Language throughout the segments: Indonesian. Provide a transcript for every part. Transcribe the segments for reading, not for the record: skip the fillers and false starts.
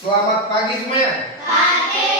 Selamat pagi semuanya. Pagi.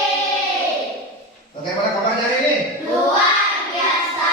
Bagaimana kabarnya hari ini? Luar biasa.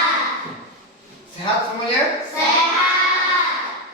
Sehat semuanya? Sehat.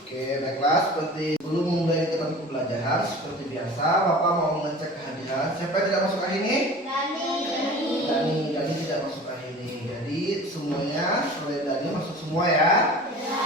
Oke, baiklah. Seperti belum memulai kegiatan pembelajaran, seperti biasa, Bapak mau mengecek kehadiran. Siapa yang tidak masuk hari ini? Dani tidak masuk hari ini. Jadi semuanya selain Dani masuk semua ya. Ya.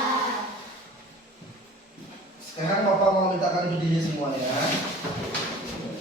Sekarang Bapak mau mintakan berdiri semuanya.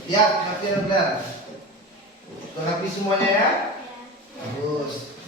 Lihat, perhatian benar. Rapi semuanya ya. Bagus.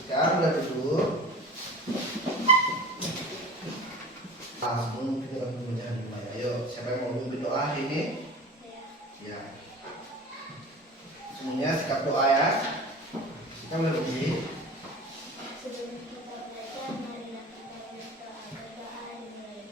Sekarang udah duduk. Langsung kita pembelajaran dimulai. Ayo, siapa yang mau memimpin doa hari ini? Ya. Semuanya sikap doa ya. Kita mulai berdiri. Sebelum kita belajar, marilah kita berdoa dimulai.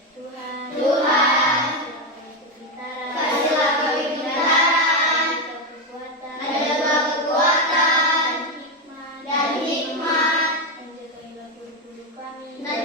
Tuhan, kasihlah kami kebenaran, ada kekuatan, dan hikmat, dan jagailah guru-guru kami, dan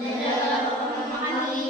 jagailah pengalaman kami.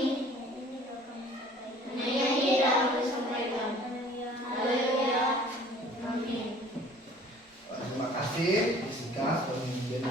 Hanya ini dalam kami sampaikan. Haleluya. Amin. Terima kasih Jessica sudah memimpin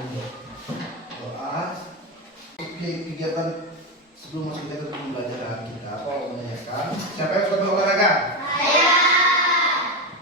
doa. Kegiatan sebelum masuk ke pembelajaran kita, apa mau menanyakan? Siapa yang suka berolahraga? Saya.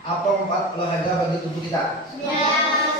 Apa manfaat olahraga bagi tubuh kita? Sehat.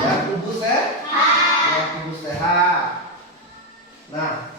Ya, tubuh sehat. Ya, tubuh sehat. Nah,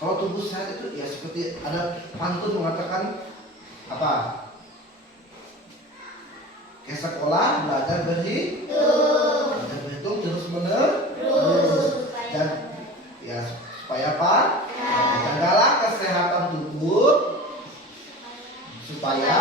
kalau tubuh sehat itu ya seperti ada pantun mengatakan apa? Ke sekolah belajar berhitung terus menerus dan ya supaya apa? Jagalah kesehatan tubuh supaya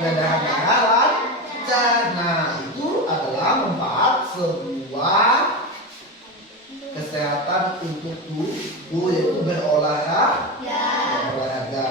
peredaran darah lancar. Nah, itu adalah manfaat sebuah kesehatan untuk tubuh yaitu berolahraga.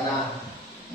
Nah,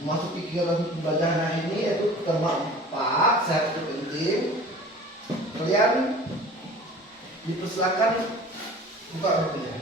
masuk kegiatan pembelajaran hari ini yaitu tema 4, sehat itu penting. Kalian dipersilakan buka bukunya.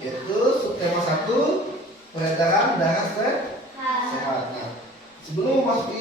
Yaitu subtema 1, peredaran darah sehat. Nah, sebelum masuk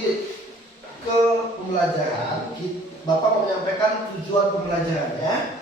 ke pembelajaran, Bapak mau menyampaikan tujuan pembelajarannya.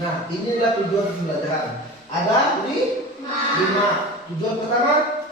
Nah, inilah tujuan pembelajaran. Ada 5. Tujuan pertama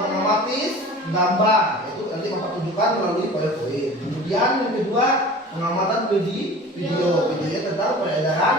mengamati gambar, itu nanti Bapak tunjukkan melalui PowerPoint. Kemudian yang kedua, pengamatan videonya tentang peredaran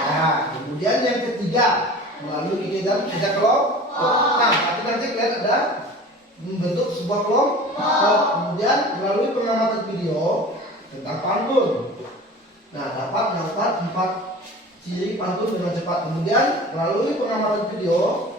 darah. Kemudian yang ketiga, melalui kegiatan kerja kelompok. Nah, nanti kalian ada membentuk sebuah kelompok. Kemudian melalui pengamatan video tentang pantun. Nah, dapat 4 ciri pantun dengan cepat. Kemudian melalui pengamatan video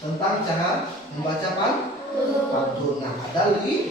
tentang cara membaca pantun. Nah, ada 5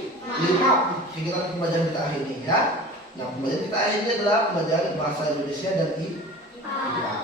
kegiatan pembelajaran kita hari ini ya. Nah, pembelajaran kita hari ini adalah pembelajaran bahasa Indonesia dan IPA.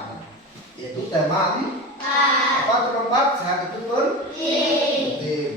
Yaitu tema apa? Tema 4, sehat itu penting.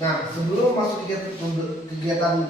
Nah, sebelum masuk kegiatan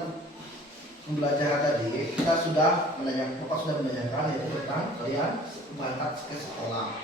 pembelajaran tadi, Bapak sudah menanyakan yaitu tentang kalian berangkat ke sekolah,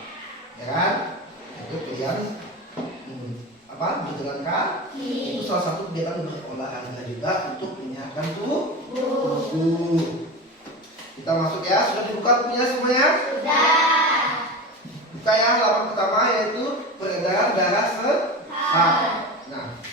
ya kan? Itu kalian berjalan kaki. Itu salah satu kegiatan berolahraga juga untuk menyehatkan tubuh. Kita masuk ya, sudah dibuka bukunya semuanya? Sudah. Buka ya, halaman pertama yaitu peredaran darah sehat. Nah,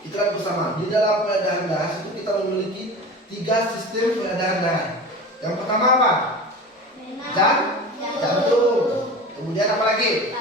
kita lihat bersama. Di dalam peredaran darah itu kita memiliki 3 sistem peredaran darah. Yang pertama apa? Jantung. Kemudian apa lagi?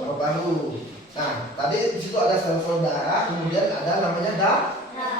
Paru-paru. Nah, tadi di situ ada sel-sel darah, kemudian ada namanya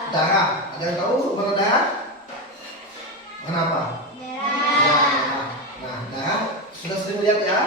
darah. Ada yang tahu mana darah? Mana apa? Nah, darah sudah sering lihat ya?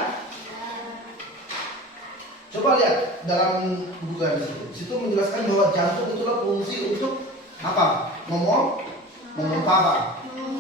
Coba lihat dalam buku di situ. Di situ menjelaskan bahwa jantung itulah fungsi untuk apa? Memompa apa?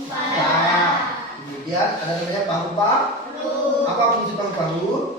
Darah. Kemudian ada namanya paru-paru. Apa fungsi paru-paru?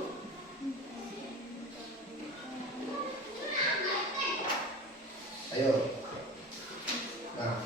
Ayo. Nah.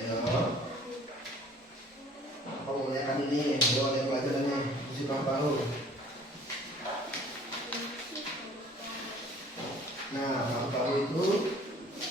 Ayo. Apa mau menanyakan ini? Ayo, ada pelajaran nih. Fungsi paru-paru. Nah, paru-paru itu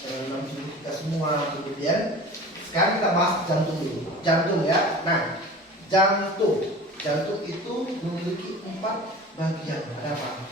dalam tubuh kita semua. Kemudian sekarang kita bahas jantung dulu. Jantung ya. Nah, jantung itu memiliki 4 bagian. Ada apa?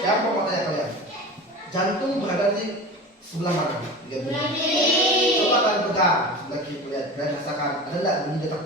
Siapa mau tanya kalian? Jantung berada di sebelah mana? Coba kalian pegang sebelah kiri kalian. Kalian rasakan. Ada nggak bunyi detak?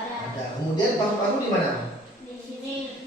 Ada. Kemudian paru-paru di mana?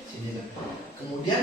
Sini lah. Kemudian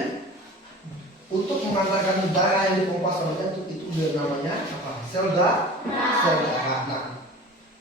untuk mengantarkan darah yang dipompa sama jantung itu namanya apa? Sel darah. Nah,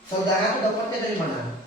sel darah itu dapatnya dari mana?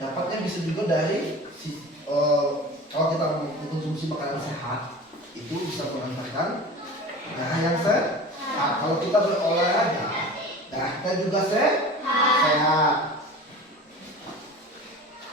Dapatnya bisa juga dari kalau kita mengkonsumsi makanan sehat itu bisa mengantarkan darah yang sehat. Nah, kalau kita berolahraga, darah kita juga sehat.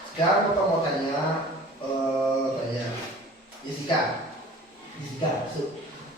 Sekarang kita mau tanya Jessica,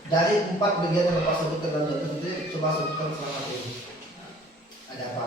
dari 4 bagian yang Bapak sebutkan dalam jantung itu, coba sebutkan salah satu ini. Ada apa?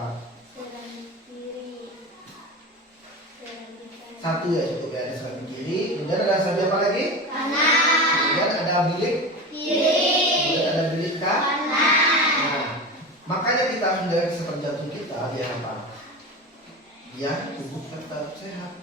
Satu ya cukup ya, ada sebelah kiri. Kemudian ada sebelah apa lagi? Kanan. Kemudian ada bilik kiri. Kemudian ada bilik kanan. Nah, makanya kita harus menjaga kesehatan jantung kita biar apa? Biar tubuh tetap sehat.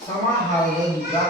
Sama halnya juga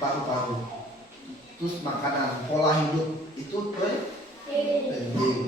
paru-paru. Terus makanan, pola hidup itu penting.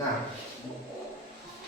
Nah,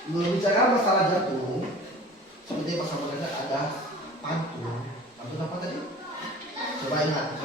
berbicara masalah jantung, seperti pas sama ada pantun. Pantun apa tadi? Coba ingat,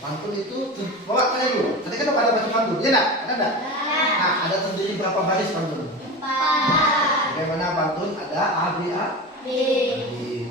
pantun itu bawa saya dulu. Tadi kan ada baca pantun, ya enggak? Ada enggak? Nah, ada terdiri berapa baris pantun? 4. Bagaimana pantun? Ada A, B, A, B.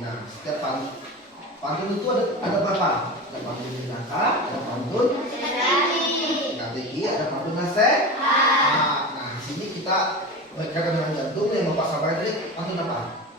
Nah, setiap pantun itu ada berapa? Ada pantun Dinaka, ada pantun strategi, ada pantun nasihat. Nah, di sini kita berkaitan dengan jantung yang Bapak sampaikan tadi pantun apa?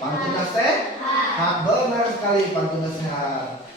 Pantun nasihat. Nah, benar sekali pantun nasihat.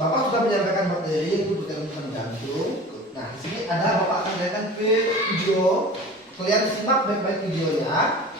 Bapak sudah menyampaikan materi itu berkaitan dengan jantung. Nah, di sini ada Bapak akan menyampaikan video. Kalian simak baik-baik videonya,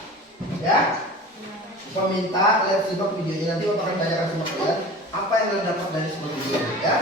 ya. Bapak minta kalian simak videonya, nanti Bapak akan tanyakan sama kalian apa yang kalian dapat dari semua video ini, ya.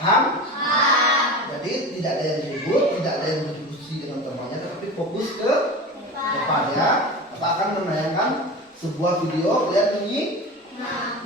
Paham? Jadi tidak ada yang ribut, tidak ada yang berdiskusi dengan temannya, tetapi fokus ke depan, ya. Bapak akan menayangkan sebuah video, kalian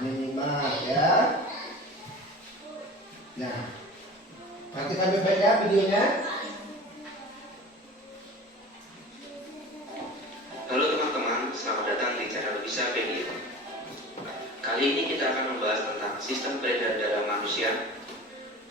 menyimak, ya. Nah, perhatikan baik-baik ya videonya. Halo teman-teman, selamat datang di channel Bisapedia. Kali ini kita akan membahas tentang sistem peredaran darah manusia.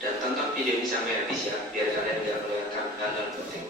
Dan tonton video ini sampai habis ya, biar kalian tidak melewatkan hal-hal penting.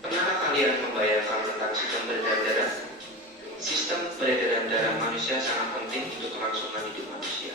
Pernahkah kalian membayangkan tentang sistem peredaran darah? Sistem peredaran darah manusia sangat penting untuk kelangsungan hidup manusia.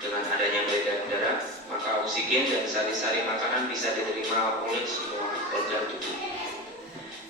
Dengan adanya peredaran darah, maka oksigen dan sari-sari makanan bisa diterima oleh semua organ tubuh.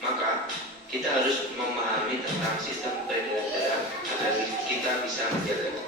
Maka kita harus memahami tentang sistem peredaran darah agar kita bisa menjaganya.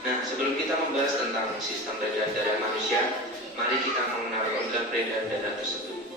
Nah, sebelum kita membahas tentang sistem peredaran darah manusia, mari kita mengenal organ peredaran darah tersebut.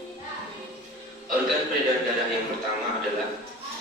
Organ peredaran darah yang pertama adalah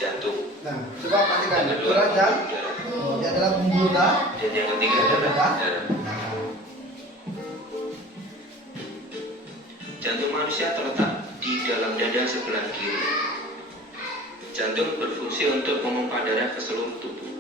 jantung. Nah, coba perhatikan. Itulah dia adalah pembuluh. Dan yang ketiga adalah darah. Jantung manusia terletak di dalam dada sebelah kiri. Jantung berfungsi untuk memompa darah ke seluruh tubuh.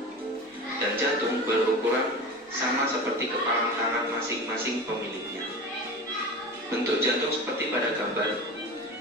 Dan jantung berukuran sama seperti kepalan tangan masing-masing pemiliknya. Bentuk jantung seperti pada gambar.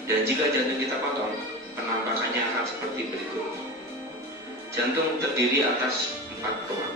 Dan jika jantung kita potong, penampakannya akan seperti berikut. Jantung terdiri atas 4 ruang.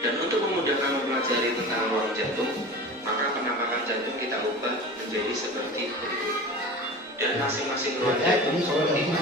Dan untuk memudahkan mempelajari tentang ruang jantung, maka penampakan jantung kita ubah menjadi seperti berikut. Dan masing-masing ruang jantung seperti ini.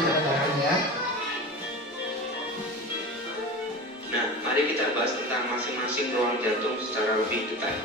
Nah, mari kita bahas tentang masing-masing ruang jantung secara lebih detail.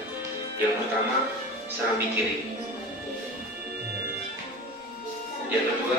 Yang pertama, serambi kiri. Yang kedua,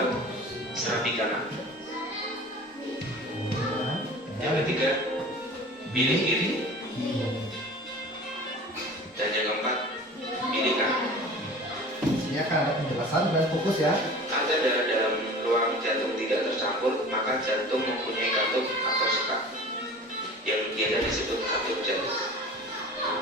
serambi kanan. Yang ketiga, bilik kiri. Dan yang keempat, bilik kanan. Ini akan ada penjelasan dan fokus ya. Ada darah dalam ruang jantung tidak tercampur, maka jantung mempunyai katup atau sekat yang biasa disebut katup jantung.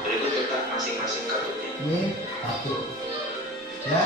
Berikut letak masing-masing katupnya. Ini satu. Ya.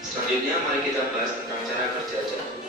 Selanjutnya mari kita bahas tentang cara kerja jantung.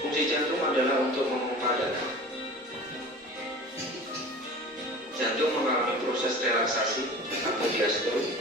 Fungsi jantung adalah untuk memompa darah. Jantung mengalami proses relaksasi atau diastole,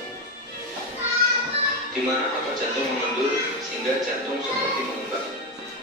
di mana otot jantung mengendur sehingga jantung seperti mengembang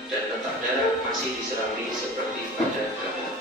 dan letak darah masih di serambi seperti pada gambar.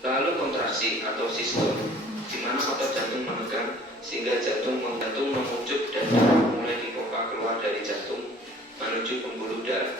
Lalu kontraksi atau sistole, di mana otot jantung menegang sehingga jantung memuncuk dan darah mulai dipompa keluar dari jantung menuju pembuluh darah,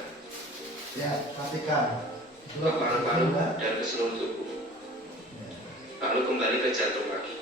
Ya, perhatikan. ke paru-paru dan ke seluruh tubuh. Lalu kembali ke jantung lagi.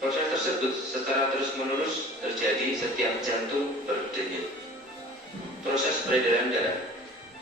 Proses tersebut secara terus-menerus terjadi setiap jantung berdenyut. Proses peredaran darah.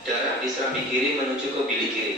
Darah di serambi kiri menuju ke bilik kiri,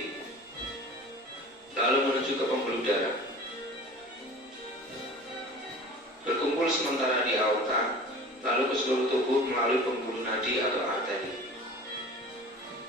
lalu menuju ke pembuluh darah. Berkumpul sementara di aorta, lalu ke seluruh tubuh melalui pembuluh nadi atau arteri.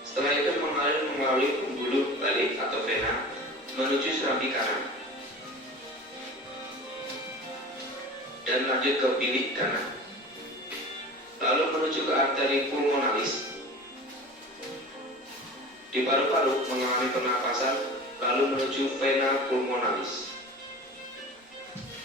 Setelah itu mengalir melalui pembuluh balik atau vena menuju serambi kanan dan lanjut ke bilik kanan, lalu menuju ke arteri pulmonalis. Di paru-paru mengalami pernapasan, lalu menuju vena pulmonalis.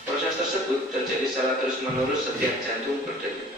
Proses tersebut terjadi secara terus-menerus setiap jantung berdenyut.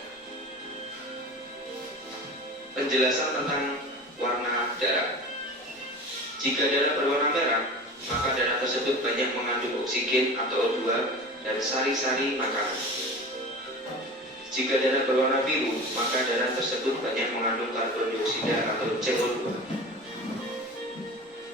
Penjelasan tentang warna darah. Jika darah berwarna merah, maka darah tersebut banyak mengandung oksigen atau O2 dan sari-sari makanan. Jika darah berwarna biru, maka darah tersebut banyak mengandung karbon dioksida atau CO2.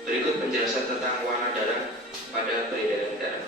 Berikut penjelasan tentang warna darah pada peredaran darah.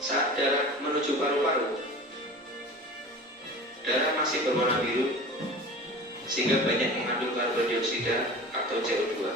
Saat darah menuju paru-paru, darah masih berwarna biru sehingga banyak mengandung karbon dioksida atau CO2.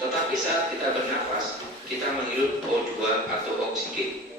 Tetapi saat kita bernafas, kita menghirup O2 atau oksigen.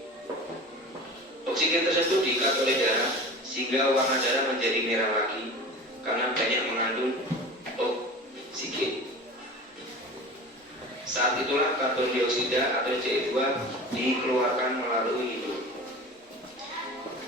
Oksigen tersebut diikat oleh darah sehingga warna darah menjadi merah lagi karena banyak mengandung oksigen. Saat itulah karbon dioksida atau CO2 dikeluarkan melalui hidung.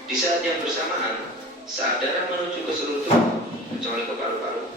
Di saat yang bersamaan, saat darah menuju ke seluruh tubuh, kecuali ke paru-paru,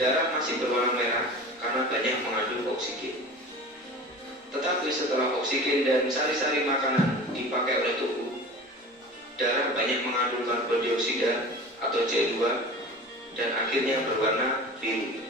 darah masih berwarna merah karena banyak mengandung oksigen. Tetapi setelah oksigen dan sari-sari makanan dipakai oleh tubuh, darah banyak mengandung karbon dioksida atau CO2 dan akhirnya berwarna biru.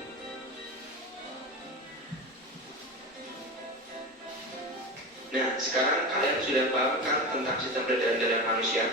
Nah, sekarang kalian sudah paham kan tentang sistem peredaran darah manusia?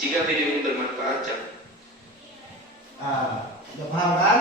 Jika video ini bermanfaat, Udah paham kan?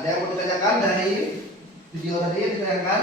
Ada yang mau ditanyakan dari video tadi yang ditayangkan?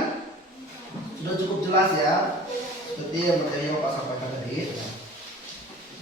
Sudah cukup jelas ya? Seperti yang materi yang Bapak sampaikan tadi.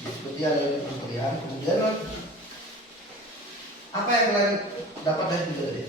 Seperti yang ada di tutorial. Kemudian apa yang kalian dapat dari video tadi?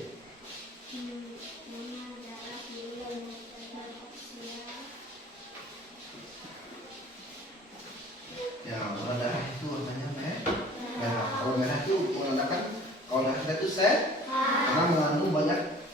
Ya, warna darah itu warnanya merah. Kalau merah itu menandakan kalau darah itu sehat karena mengandung banyak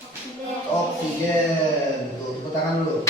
oksigen. Tuh, tepuk tangan dulu.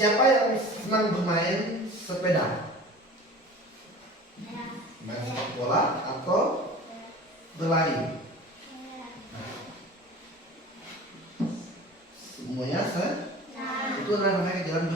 Siapa yang senang bermain sepeda? Main sepak bola atau berlari? Semuanya itu namanya jalan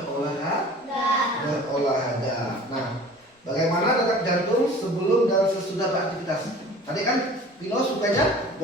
berolahraga. Nah, bagaimana detak jantung sebelum dan sesudah beraktivitas? Tadi kan Pino sukanya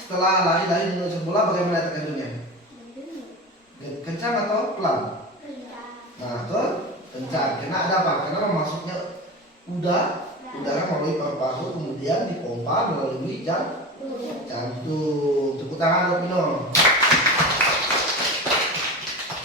setelah lari-lari menuju bola, bagaimana detak jantungnya? Kencang atau pelan? Nah, itu kencang. Karena ada apa? Karena masuknya udara udara melalui paru-paru kemudian dipompa melalui jantung. Tepuk tangan buat Pino.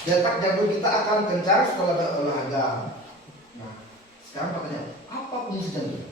Detak jantung kita akan kencang setelah berolahraga. Nah, sekarang pertanyaan, apa fungsi jantung?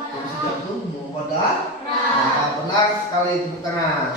Fungsi jantung memompa darah. Nah, benar sekali, tepuk tangan.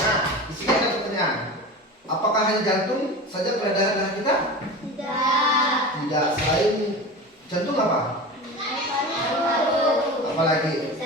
Nah, di sini ada pertanyaan. Apakah hanya jantung saja peredaran darah kita? Tidak. Selain jantung apa? Apa lagi?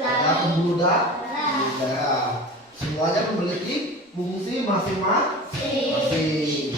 Ada pembuluh darah. Semuanya memiliki fungsi masing-masing.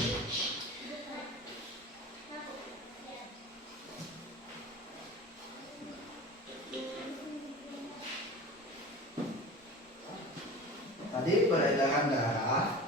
Tadi peredaran darah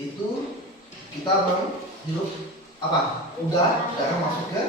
itu kita menghirup apa? Udara, darah masuk ke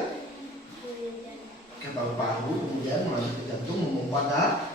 paru-paru, kemudian masuk ke jantung memompa darah.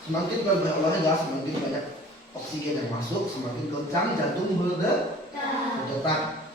Semakin kita berolahraga, semakin banyak oksigen yang masuk, semakin kencang jantung berdetak.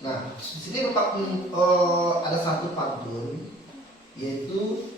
Nah, di sini ada satu pantun, yaitu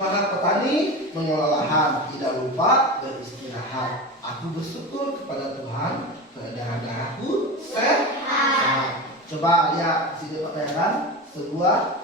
para petani mengolah lahan, tidak lupa beristirahat. Aku bersyukur kepada Tuhan, peredaran darahku sehat. Coba lihat sini pertanyaan sebuah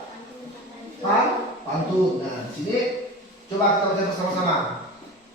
pantun. Nah, di sini coba kita baca bersama-sama.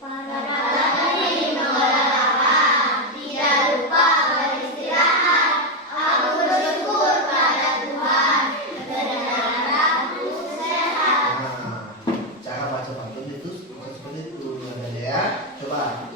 Para petani mengolah lahan, tidak lupa beristirahat. Aku bersyukur pada Tuhan, peredaran darahku sehat. Nah, cara baca pantun itu seperti itu, ya. Coba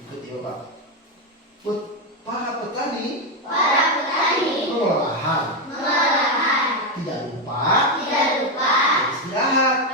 ikuti Bapak. Para petani mengolah lahan, tidak lupa beristirahat.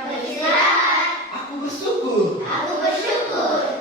Aku bersyukur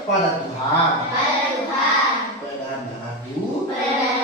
pada Tuhan, peredaran darahku sehat.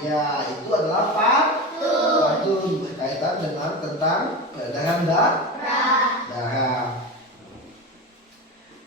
Ya, itu adalah pantun berkaitan dengan tentang peredaran darah.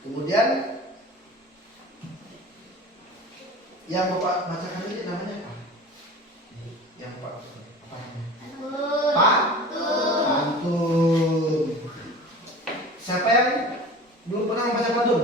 Kemudian yang Bapak bacakan ini namanya apa? Yang Bapak apa namanya? Pantun. Siapa yang belum pernah membaca pantun?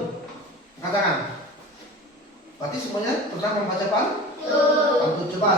Angkat tangan. Berarti semuanya pernah membaca pantun. Coba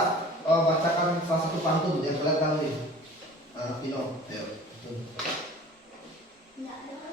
bacakan salah satu pantun yang kalian tahu nih. Pino, ayo.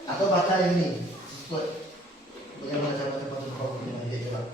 Atau baca yang ini. Bagaimana cara baca pantun kalau Pino aja coba.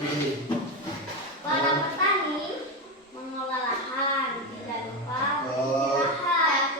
Jadi. Para petani mengolah lahan, tidak lupa beristirahat.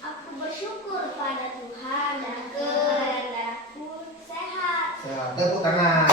Aku bersyukur pada Tuhan dan peredaran darahku sehat. Tepuk tangan.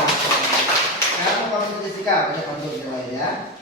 Sekarang pantun Jessica, baca pantun yang lain ya.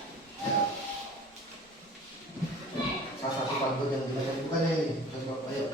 Salah satu pantun yang dibaca bukan ini. Ayo.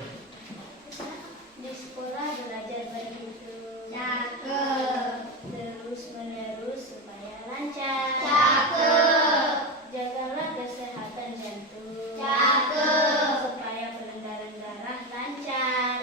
Di sekolah belajar berhitung. Cakep. Terus menerus supaya lancar. Cakep. Jagalah kesehatan jantung. Cakep. Supaya peredaran darah lancar.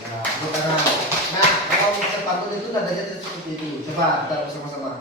Ya, tepuk tangan. Nah, kalau baca pantun itu nadanya seperti itu. Coba kita bersama-sama.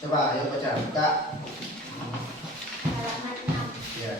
Coba, ayo baca. Buka. Halaman 6. Ya.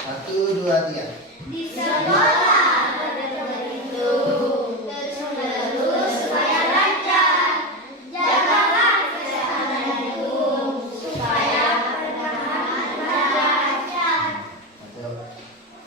1, 2, 3. Di sekolah belajar berhitung. Terus menerus supaya lancar. Jagalah kesehatan jantung supaya peredaran darah lancar.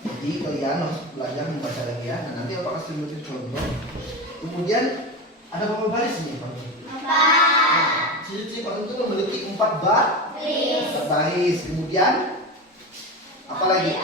Jadi kalian harus belajar membaca lagi ya. Nah, nanti Bapak kasih bentuk contoh. Kemudian ada berapa baris nih Pak? 4. Ciri-ciri pantun itu memiliki 4 baris. Kemudian apa lagi?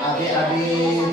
AB.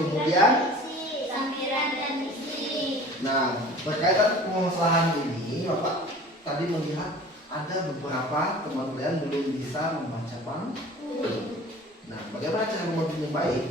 Kemudian sampiran dan diksi. nah, berkaitan permasalahan ini, Bapak tadi melihat ada beberapa teman kalian belum bisa membaca pantun. Nah, bagaimana cara membantu yang baik?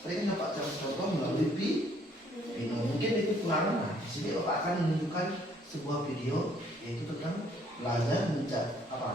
Tadi kan Bapak cara contoh melalui Pino. Mungkin itu kurang. Nah, di sini Bapak akan menunjukkan sebuah video yaitu tentang belajar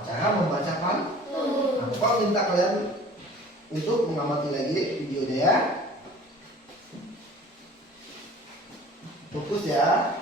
cara membaca pantun. Nah, Bapak minta kalian untuk mengamati lagi videonya ya. Fokus ya.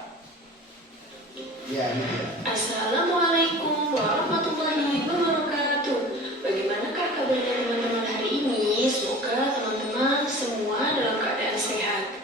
Ya, ini dia. Assalamualaikum warahmatullahi wabarakatuh. Bagaimanakah kabarnya teman-teman hari ini? Semoga teman-teman semua dalam keadaan sehat.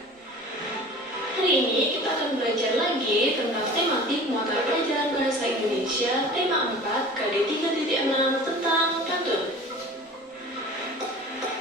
Hari ini kita akan belajar lagi tentang tematik mata pelajaran bahasa Indonesia tema 4 KD 3.6 tentang pantun.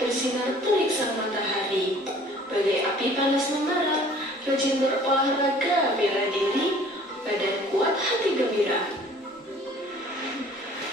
Bersinar terik sang matahari, bagai api panas membara, rajin berolahraga bela diri, badan kuat hati gembira.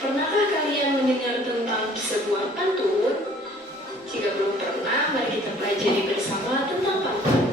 Pernahkah kalian mendengar tentang sebuah pantun? Jika belum pernah, mari kita pelajari bersama tentang pantun.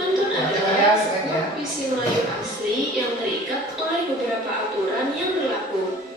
Pantun adalah sebuah puisi Melayu asli yang terikat oleh beberapa aturan yang berlaku.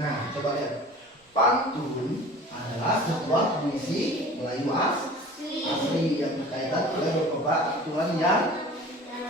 Nah, coba lihat. Pantun adalah sebuah puisi Melayu asli yang berkaitan oleh beberapa aturan yang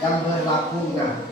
berlaku. Nah,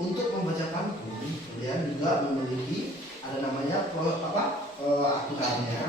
untuk membaca pantun, kalian juga memiliki ada namanya aturannya,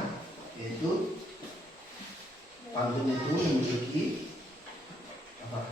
yaitu pantun itu memiliki apa?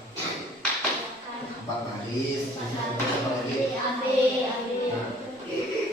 4 baris, apa lagi? Nah,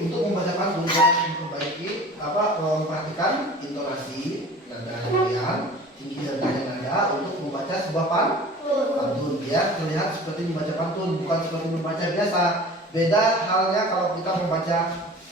untuk membaca pantun dan memperbaiki memperhatikan intonasi nada kalian, tinggi dan rendah nada untuk membaca sebuah pantun biar terlihat seperti membaca pantun, bukan seperti membaca biasa. Beda halnya kalau kita membaca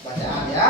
bacaan ya.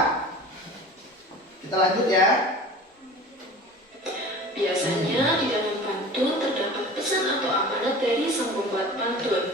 Kita lanjut ya. Biasanya di dalam pantun terdapat pesan atau amanat dari sang pembuat pantun.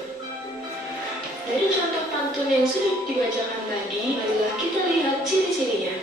Dari contoh pantun yang sudah dibacakan tadi, marilah kita lihat ciri-cirinya.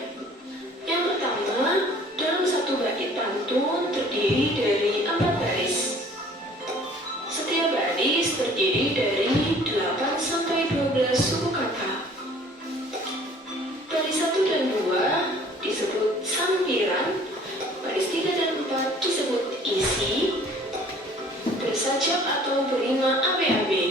Yang pertama, dalam satu bait pantun terdiri dari 4 baris. Setiap baris terdiri dari 8 sampai 12 suku kata. Baris 1 dan 2 disebut sampiran, baris 3 dan 4 disebut isi, bersajak atau berima ABAB.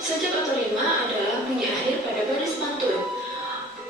Sajak atau rima adalah bunyi akhir pada baris pantun.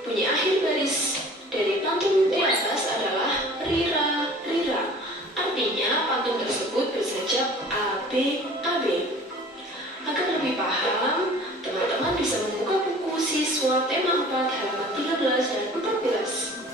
Bunyi akhir baris dari pantun di atas adalah rira, rira. Artinya pantun tersebut bersajak ABAB. Agar lebih paham, teman-teman bisa membuka buku siswa tema 4 halaman 13 dan 14.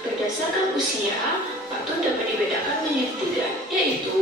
Berdasarkan usia, pantun dapat dibedakan menjadi 3, yaitu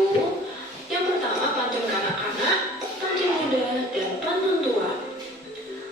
yang pertama pantun kanak-kanak, pantun muda, dan pantun tua.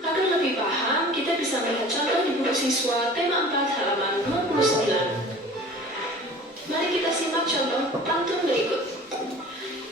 Agar lebih paham, kita bisa melihat contoh di buku siswa tema 4 halaman 29. Mari kita simak contoh pantun berikut.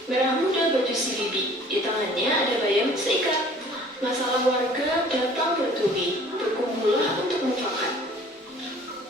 Merah muda baju si bibi, di tangannya ada bayam seikat. Masalah warga datang bertubi, berkumpullah untuk mufakat.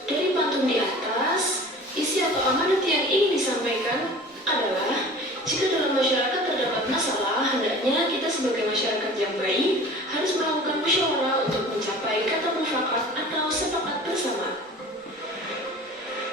Dari pantun di atas, isi atau amanat yang ingin disampaikan adalah jika dalam masyarakat terdapat masalah, hendaknya kita sebagai masyarakat yang baik harus melakukan musyawarah untuk mencapai kata mufakat atau sepakat bersama.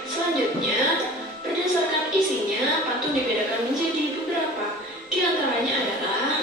Selanjutnya, berdasarkan isinya, pantun dibedakan menjadi beberapa. Di antaranya adalah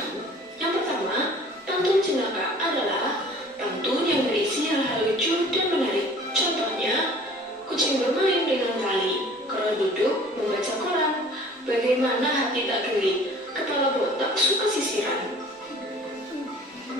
yang pertama, pantun jenaka adalah pantun yang berisi hal-hal lucu dan menarik. Contohnya, kucing bermain dengan tali, kera duduk membaca koran, bagaimana hati tak geli, kepala botak suka sisiran.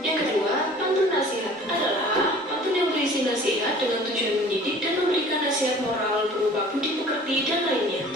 Yang kedua, pantun nasihat adalah pantun yang berisi nasihat dengan tujuan mendidik dan memberikan nasihat moral berupa budi pekerti dan lainnya.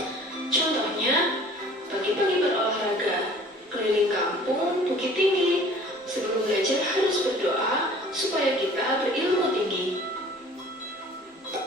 Contohnya, pagi-pagi berolahraga, keliling kampung, bukit tinggi, sebelum belajar harus berdoa supaya kita berilmu tinggi.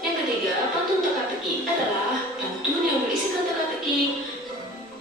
Yang ketiga, pantun teka-teki adalah pantun yang berisi teka-teki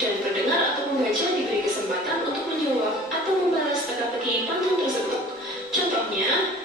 dan pendengar atau pembaca diberi kesempatan untuk menjawab atau membalas teka-teki pantun tersebut. Contohnya,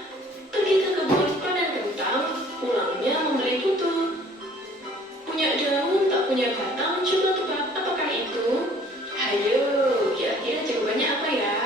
pergi ke kebun panen kentang, pulangnya membeli putu. Punya daun tak punya batang, coba tebak apakah itu? Hayo, kira-kira jawabannya apa ya?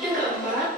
Yang keempat,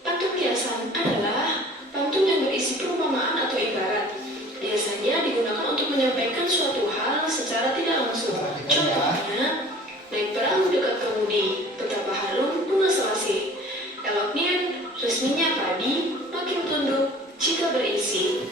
pantun kiasan adalah pantun yang berisi perumpamaan atau ibarat. Biasanya digunakan untuk menyampaikan suatu hal secara tidak langsung. Contohnya, naik perahu dekat kemudi, betapa harum bunga selasih. Eloknya, resminya padi, makin tunduk jika berisi.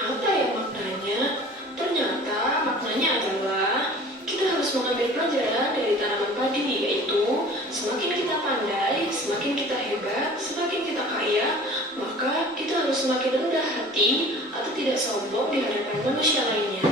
Apa yang maknanya? Ternyata maknanya adalah kita harus mengambil pelajaran dari tanaman padi, yaitu Semakin kita pandai, semakin kita hebat, semakin kita kaya, maka kita harus semakin rendah hati atau tidak sombong di hadapan manusia lainnya.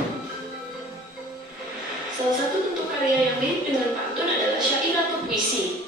Salah satu bentuk karya yang mirip dengan pantun adalah syair atau puisi.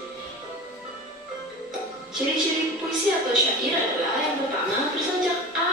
Ciri-ciri puisi atau syair adalah yang pertama, bersajak a,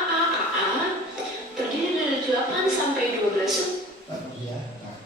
terdiri dari 8 sampai 12 sub. Bagus ya. Nah,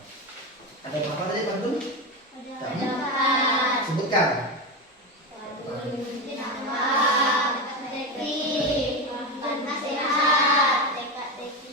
ada berapa tadi pantun? Ada Sebutkan.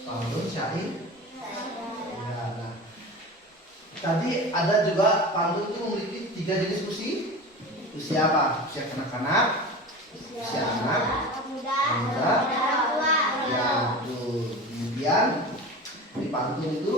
Pantun, syair. Ya, nah. Tadi ada juga pantun itu memiliki 3 jenis puisi. Puisi apa? Puisi kanak-kanak, puisi anak, muda. Ya, tuh. Kemudian di pantun itu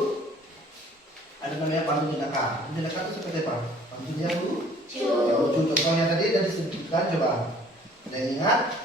ada namanya pantun jenaka. Jenaka itu seperti apa? Pantun yang lucu. Contohnya tadi sudah disebutkan, coba. Ada yang ingat?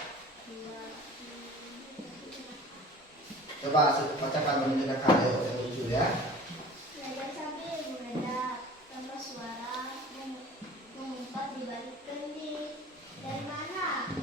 Coba bacakan pantun jenaka yang lucu ya. Belajar sambil mendadak tanpa suara mengumpat di balik kendi. Dari mana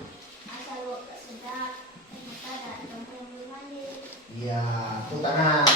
asal bau tak sedap? Ternyata datang belum mandi. Iya, tepuk tangan.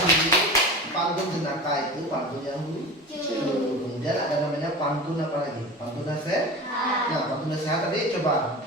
Jadi pantun jenaka itu pantun yang lucu. Kemudian ada namanya pantun apa lagi? Pantun nasihat. Nah, pantun nasihat tadi coba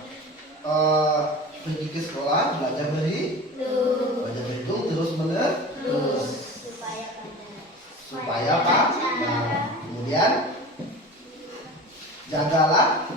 pergi ke sekolah belajar berhitung terus menerus supaya apa? Nah, kemudian jagalah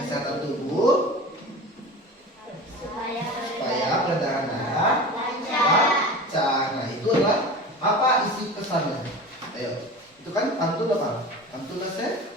kesehatan tubuh supaya peredaran darah lancar. Nah, itu adalah apa isi pesannya? Ayo, itu kan pantun apa? Pantun nasihat.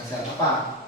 Nasihat apa?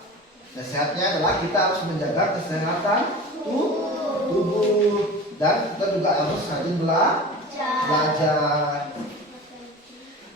Nasihatnya adalah kita harus menjaga kesehatan tubuh dan kita juga harus rajin belajar.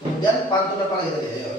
Kemudian pantun apa lagi tadi? Ayo.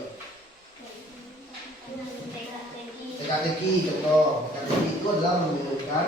Teka-teki, contoh. Teka-teki itu adalah memberikan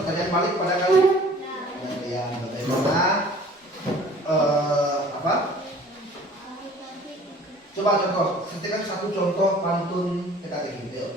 pertanyaan balik pada kalian. Bagaimana apa? Coba contoh, setiap satu contoh pantun teka-teki. Ayo.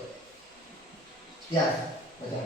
Ya, baca.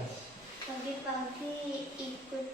Pagi-pagi ikut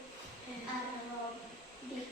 aerobik,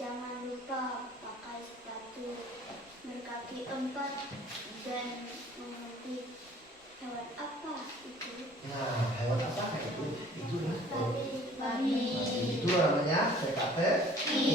jangan lupa pakai sepatu berkaki 4 dan mengerti hewan apa itu? Nah, hewan apa itu? Itu Babi. itu namanya teka-teki.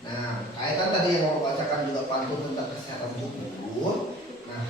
Nah, kaitan tadi yang mau bacakan juga pantun tentang kesehatan tubuh. Nah,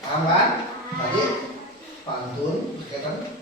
paham kan? Tadi pantun berkaitan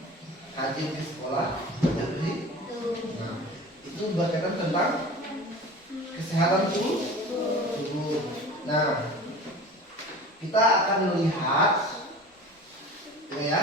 rajin ke sekolah, belajar berhitung. Nah, itu berkaitan tentang kesehatan tubuh. Nah, kita akan melihat ini ya.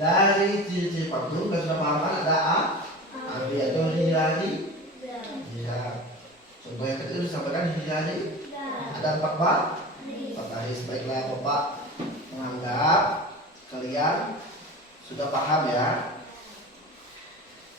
Dari ciri-ciri pantun sudah paham kan ada abi atau hari. Ya. Contoh yang tadi disampaikan hari. Ada 4 baris. Baiklah Bapak menganggap kalian sudah paham ya.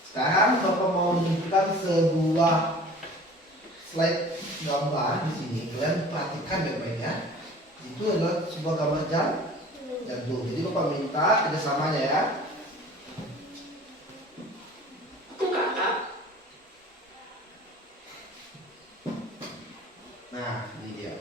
Sekarang Bapak mau menunjukkan sebuah slide gambar di sini. Kalian perhatikan baik-baik ya. Itu adalah sebuah gambar jantung. Jadi Bapak minta kerjasamanya ya. Aku kata, Nah, ini dia.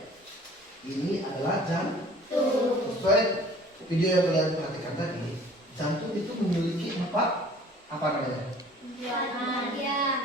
Ini adalah jantung. Sesuai video yang kalian perhatikan tadi, jantung itu memiliki 4 apa namanya? Bagian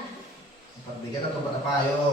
4 bagian atau 4 apa? Ayo.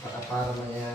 4 apa namanya?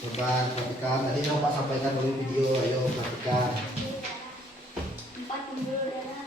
Coba perhatikan. Tadi yang Pak sampaikan melalui video. Ayo perhatikan. 4 pembuluh darah.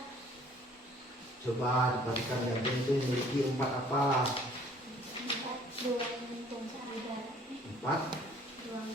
Coba perhatikan jantung itu memiliki 4 apa? 4 ruang fungsi darah. 4 Ruang.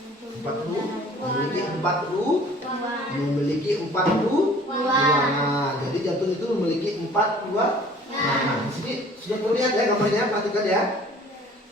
memiliki 4 ruangan. Jadi jantung itu memiliki 4 ruangan. Nah, di sini sudah terlihat ya gambarnya, perhatikan ya.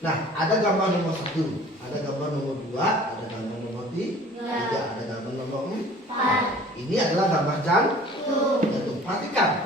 Nah, ada gambar nomor 1, ada gambar nomor 2, ada gambar nomor 3, ada gambar nomor 4. Ini adalah gambar jantung. Perhatikan,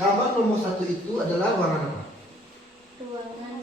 gambar nomor 1 itu adalah ruangan apa?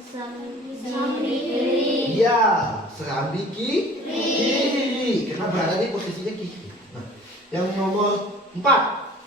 Serambi kiri. Iya, serambi kiri. Karena berada di posisinya kiri. Nah, yang nomor 4,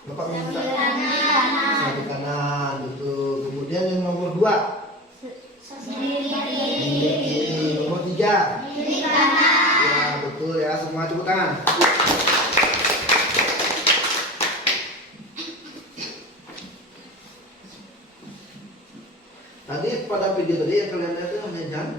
Bapak minta serambi kanan, betul. Kemudian yang nomor 2, Serambi kiri. kiri. Nomor 3, Kiri kanan. ya betul ya, semua tepuk tangan. Tadi pada video tadi yang kalian lihat itu hanya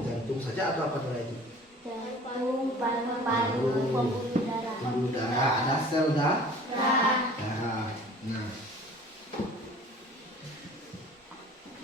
jantung saja atau apa lagi? Jantung, paru-paru, pembuluh darah. Pembuluh darah, ada sel darah. Nah,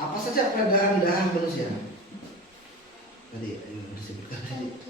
apa saja peredaran darah manusia? Tadi, ayo disebutkan tadi.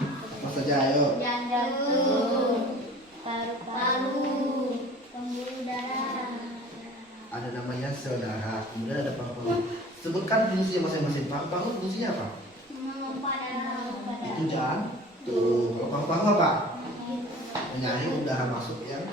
Apa saja, ayo. Jantung, paru-paru, pembuluh darah. Ada namanya sel darah, kemudian ada paru-paru. Sebutkan fungsinya masing-masing. Paru-paru fungsinya apa? Memompa darah. Itu jantung. Kalau paru-paru apa? Menyaring udara masuk yang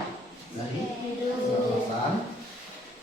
dari pernafasan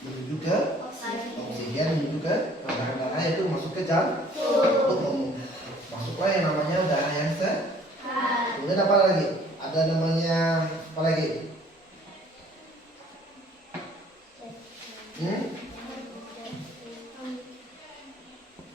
menuju ke oksigen, menuju ke darah itu masuk ke jantung. Masuklah yang namanya darah yang sehat. Kemudian apa lagi? Ada namanya apa lagi?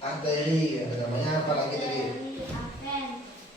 Arteri, ada namanya apa lagi tadi?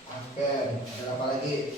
Arter. Ada apa lagi?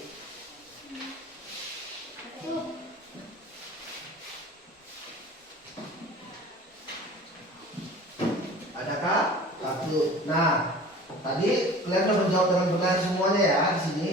Adakah? Satu. Nah, tadi kalian sudah menjawab dengan benar semuanya ya di sini.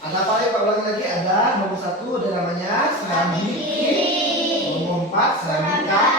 Ada apa ya Pak ulangi lagi? Ada nomor 1 ada namanya serambi kiri. Nomor 4 serambi kanan.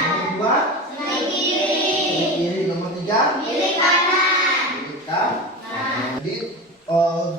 Nomor 2 kiri. Nomor 3 Kiri kanan. kiri kanan. Jadi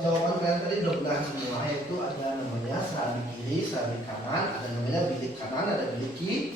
jawaban kalian tadi sudah benar semua, yaitu ada namanya serambi kiri, serambi kanan, ada namanya bilik kanan, ada bilik kiri.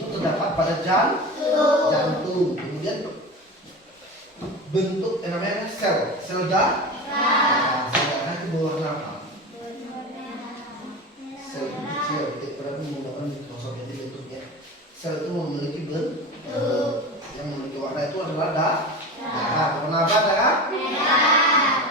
Itu terdapat pada jantung. Kemudian bentuk yang namanya sel darah. Sel darah itu berwarna apa? Sel kecil, berarti menggunakan mikroskop jadi bentuknya. Sel itu memiliki bentuk. Yang memiliki warna itu adalah darah. Warna apa darah?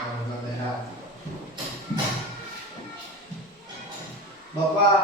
Warna merah. Bapak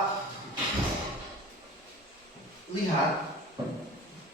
lihat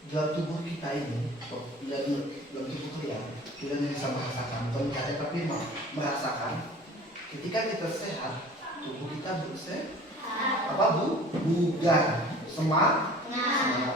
dalam tubuh kita ini, dalam tubuh kalian, kita bisa merasakan, bukan melihatnya tapi merasakan. Ketika kita sehat, tubuh kita bugar, semangat.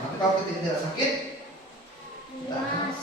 Tapi kalau kita tidak sakit, kita akan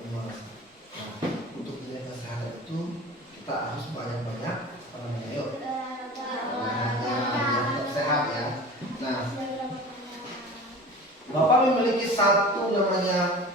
lemas. Nah, untuk menjaga kesehatan itu kita harus banyak-banyak yuk olahraga biar tetap sehat ya. Nah, Bapak memiliki satu namanya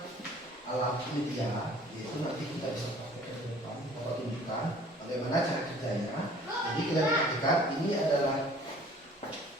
alat media, yaitu nanti kita bisa pakai ke depan. Bapak tunjukkan bagaimana cara kerjanya. Jadi kalian perhatikan, ini adalah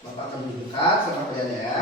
Bapak akan tunjukkan sama kalian ya.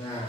Nah,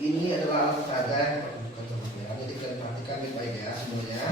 ini adalah alat peraga yang Bapak tunjukkan sama kalian. Jadi kalian perhatikan baik-baik ya semuanya.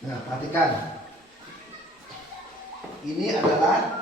Nah, perhatikan. Ini adalah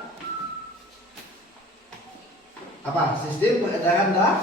apa? Sistem peredaran darah.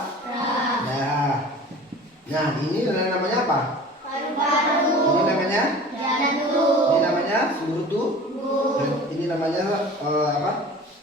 Nah, ini namanya apa? Paru-paru. Ini namanya? Jantung. Ini namanya seluruh tubuh. Dan ini namanya apa?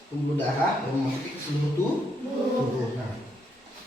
Pembuluh darah yang memasuki seluruh tubuh. Nah,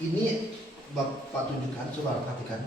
ini Bapak tunjukkan, coba perhatikan.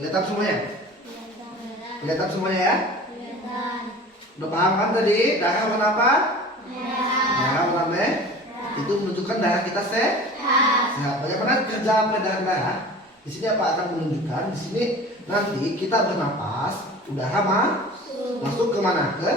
Kelihatan semuanya? Kelihatan semuanya ya? Udah paham kan tadi? Darah warna apa? Darah warna merah. Itu menunjukkan darah kita sehat. Bagaimana kerja peredaran darah? Di sini apa akan menunjukkan? Di sini nanti kita bernapas, udara masuk ke mana? Ke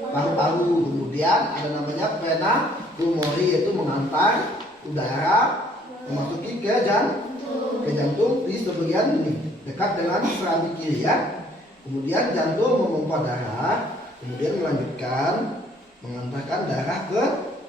paru-paru. Kemudian ada namanya vena pulmonari, yaitu mengantar udara memasuki ke jantung. Ke jantung di bagian ini dekat dengan serambi kiri ya. Kemudian jantung memompa darah, kemudian melanjutkan mengantarkan darah ke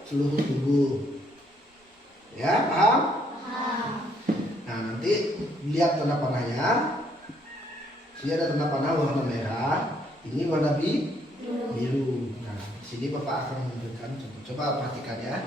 seluruh tubuh. Ya, paham? Nah, nanti lihat tanda panahnya. Sini ada tanda panah warna merah, ini warna biru. Nah, di sini Bapak akan menunjukkan. Coba perhatikan ya.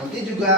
Nanti juga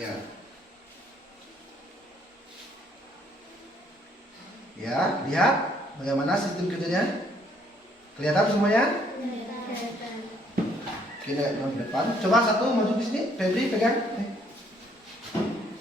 ya. Ya, lihat bagaimana sistem kerjanya. Kelihatan semuanya? Kita ke depan. Coba satu maju di sini. Febri pegang.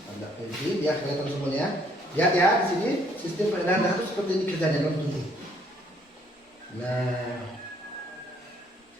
Ada Febri, biar kelihatan semuanya. Lihat ya, di sini sistem peredaran darah itu seperti ini kerjanya dalam tubuh. Nah,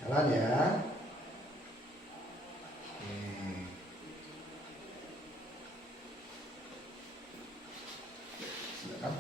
jalan ya. Silakan.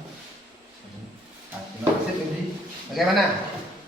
Nah, terima kasih Febri. Bagaimana?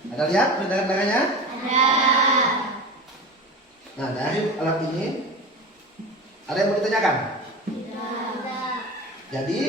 Ada lihat peredaran darahnya? Ada. Nah, dari alat ini ada yang mau ditanyakan? Tidak. Jadi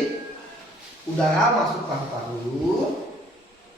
udara masuk paru-paru,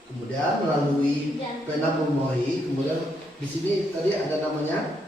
kemudian melalui vena pulmonari, kemudian di sini tadi ada namanya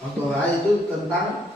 autora, itu tentang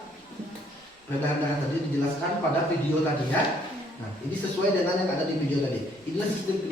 peredaran darah tadi dijelaskan pada video tadi ya. Nah, ini sesuai dengan yang ada di video tadi. Inilah sistem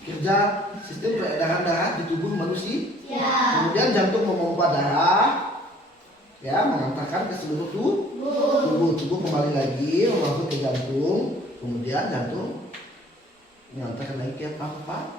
kerja sistem peredaran darah di tubuh manusia. Kemudian jantung memompa darah, ya, mengantarkan ke seluruh tubuh kembali lagi masuk ke jantung, kemudian jantung mengantarkan lagi ke paru-paru.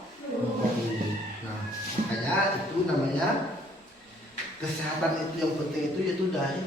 Nah, makanya itu namanya kesehatan itu yang penting itu yaitu dari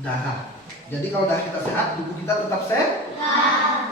darah. Jadi kalau darah kita sehat, tubuh kita tetap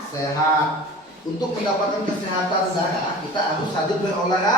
sehat. Untuk mendapatkan kesehatan darah, kita harus rajin berolahraga.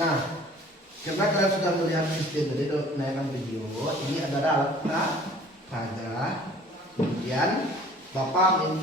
Nah, karena kalian sudah melihat sistem tadi dalam penayangan video, ini adalah alat peraga. Kemudian Bapak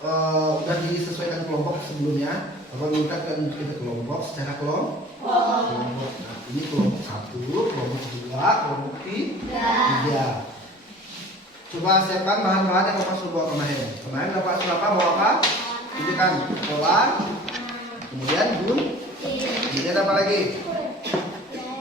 sudah disesuaikan kelompok sebelumnya. Bapak mengumpulkan kita kelompok secara kelompok. Nah, ini kelompok 1, kelompok 2, kelompok 3. Coba siapkan bahan-bahan yang Bapak sudah bawa kemarin. Kemarin Bapak sudah bawa apa? Ini kan bola, kemudian gun. Kemudian apa lagi?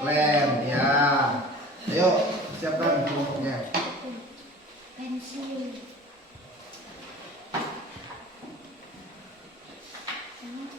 Lem, ya. Ayo, siapkan kelompoknya. Pensil.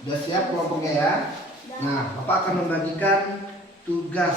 Sudah siap kelompoknya ya? Nah, Bapak akan membagikan tugas,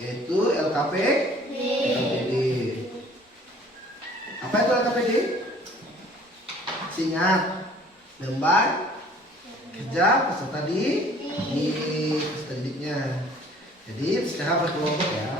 yaitu LKPD. Apa itu LKPD? Singkat, lembar kerja peserta peserta didiknya. Jadi secara berkelompok ya.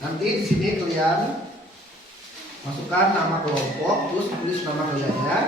Nanti di sini kalian masukkan nama kelompok, terus tulis nama kalian ya.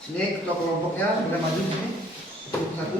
Sini ketua kelompoknya sudah maju sini. Satu.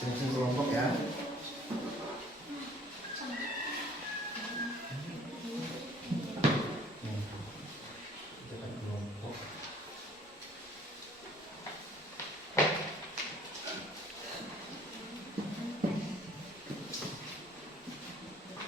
Sini kelompok ya.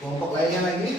Kelompok lainnya lagi.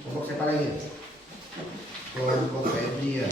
Kelompok siapa lagi? Kelompok Febri ya.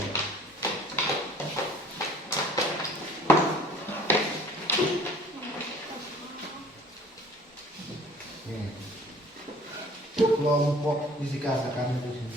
Kelompok fisika sekarang itu sini.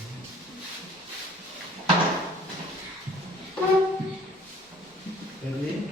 Febri,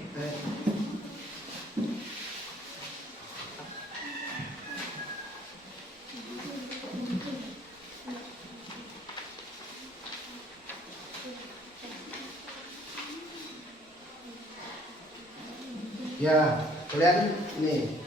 ya, kalian ini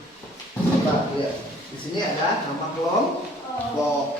coba lihat. Di sini ada nama kelompok.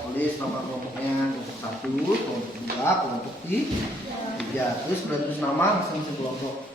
Tulis nama kelompoknya, kelompok 1, kelompok 2, kelompok 3. Ya, terus sudah tulis nama masing-masing kelompok.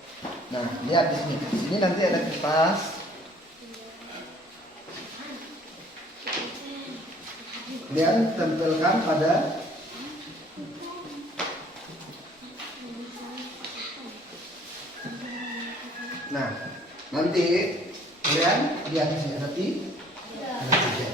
Nah, lihat di sini. Di sini nanti ada kertas. Kalian tempelkan pada Nah, nanti kalian lihat di sini nanti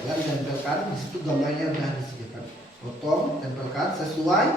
kalian tempelkan di situ gambarnya sudah disediakan. Potong, tempelkan sesuai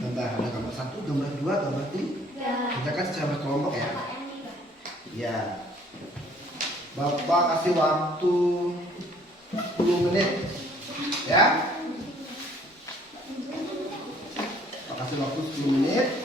gambar. Ada gambar 1, gambar 2, gambar 3. Kerjakan secara berkelompok ya. Ya. Bapak kasih waktu 10 menit. Ya. Bapak kasih waktu 10 menit.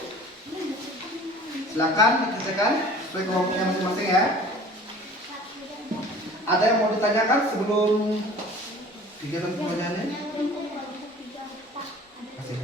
Silakan dikerjakan sesuai kelompoknya masing-masing ya. Ada yang mau ditanyakan sebelum kegiatan pertanyaannya? Kasih.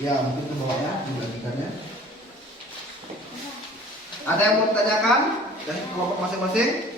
Ya, mungkin ke bawah ya, dibagikannya. Ada yang mau ditanyakan dari kelompok masing-masing?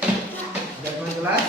Sudah mulai jelas?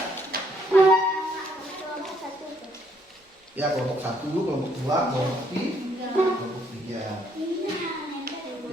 Ya, kelompok 1, kelompok 2, kelompok 3, kelompok 3.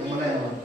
Yang mana yang mana?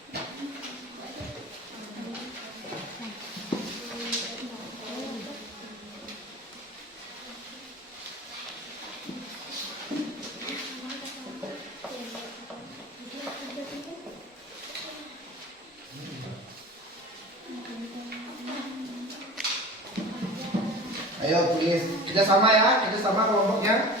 Ayo tulis, kerja sama ya, kerja sama kelompoknya,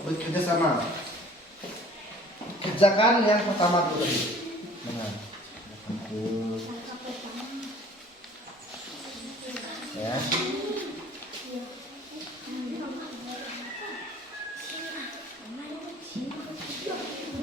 bekerja sama. Kerjakan yang pertama dulu. Benar. Ya.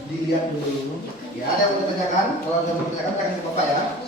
Dilihat dulu. Ya, ada yang mau ditanyakan? Kalau ada yang mau ditanyakan, jangan lupa ya.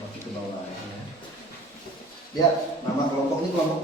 Masih ke bawah ya. Lihat nama kelompok ini kelompok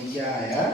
3 ya.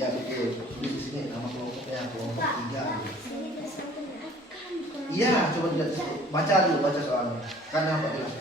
Ya betul. Tulis di sini nama kelompoknya kelompok 3. Iya, coba dilihat di situ. Baca dulu, baca soalnya. Kan apa bilang?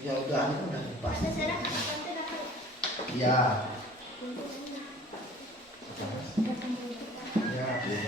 Ya udah, ini udah pas. Ya. Ya, ya.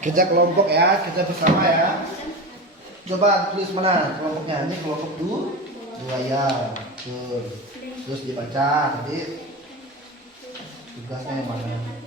Kerja kelompok ya, kerja bersama ya. Coba tulis mana kelompoknya? Ini kelompok 2 ya. Terus dibaca nanti tugasnya yang mana?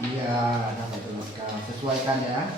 Iya, nah jelaskan. Sesuaikan ya.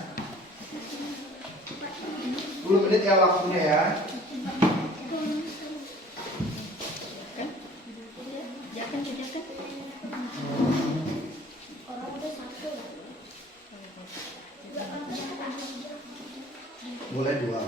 10 menit ya waktunya ya. Boleh 2.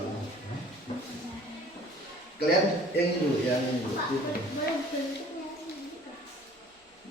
Kalian yang ini dulu, yang ini dulu.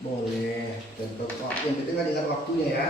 Boleh. Dan yang penting kan ingat waktunya ya.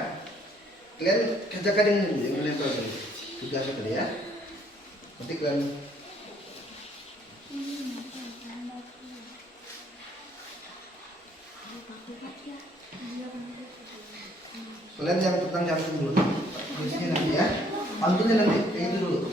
Kalian kerjakan yang ini dulu, yang menempel dulu. Tugasnya tadi ya. Nanti kalian yang tentang jantung dulu. Tulisnya nanti ya. Pantunnya nanti, kayak itu dulu.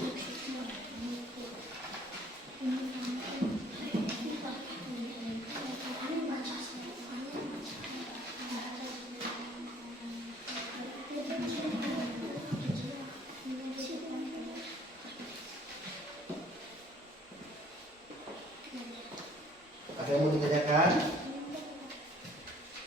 Ada yang mau ditanyakan?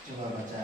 Coba baca.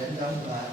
Dan gambar.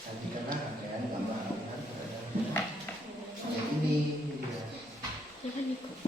Sajikanlah rangkaian gambar ini.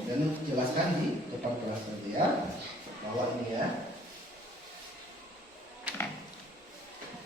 Dan jelaskan di depan kelas nanti ya. Bawa ini ya.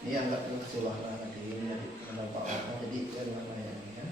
Ini yang enggak kasih warna nanti ini nampak warna jadi cari warna yang ini ya.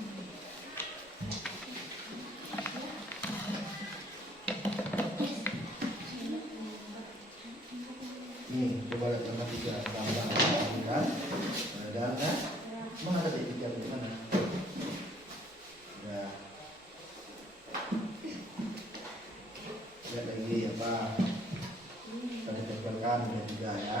juga ya.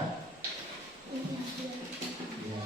Ya.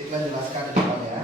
Kita jelaskan di depan ya.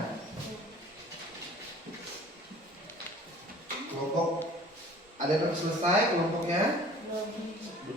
Kelompok ada yang selesai kelompoknya.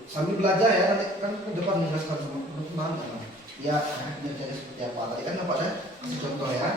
Sambil belajar ya, nanti kan ke depan menjelaskan sama teman-teman. Ya, kerjanya seperti apa? Tadi kan nampak ya, kasih contoh ya.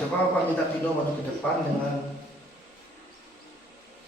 Coba Bapak minta Pino maju ke depan dengan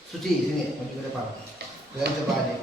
Suci, sini maju ke depan. Dan coba aja.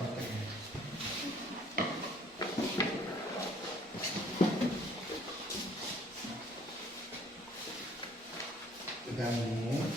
Pegang ini.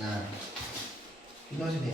Nah, Pino sini.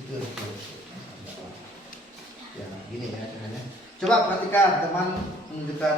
Situ. Ya, gini ya caranya. Coba perhatikan teman menunjukkan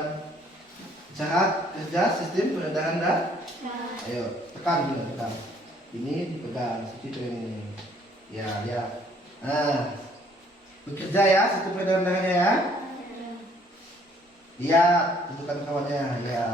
cara kerja sistem peredaran darah. Ayo tekan dulu, tekan. Ini dipegang, seperti ini. Ya, lihat. Nah, bekerja ya sistem peredaran darahnya ya. Lihat, tunjukkan kawannya. Ya,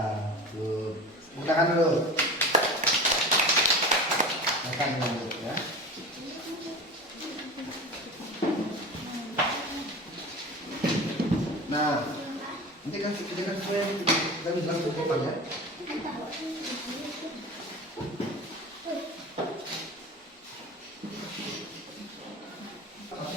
tuh. Tekan dulu. Tekan dulu ya. Nah, nanti kan kita kan kita bilang ke depan ya.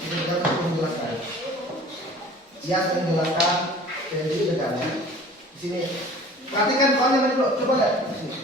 Kita akan menjelaskan. Dia akan menjelaskan jadi dekat ya. Di sini. Perhatikan kawannya maju dulu. Coba lihat. Di sini.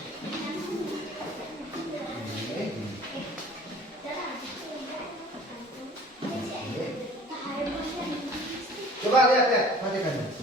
Coba lihat ya, perhatikan.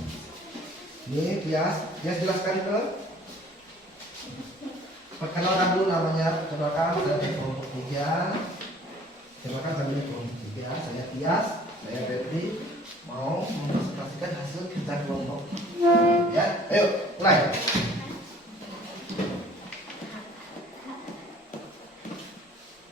Ini Tias jelaskan ke. Perkenalkan dulu namanya, perkenalkan saya dari kelompok 3. Perkenalkan saya dari kelompok 3. Saya Tias, saya Febri mau mempresentasikan hasil kerja kelompok. Ya, ayo mulai.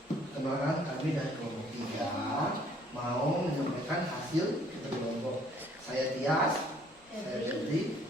Perkenalkan kami dari kelompok 3 mau menyampaikan hasil kerja kelompok. Saya Tias, saya Febri.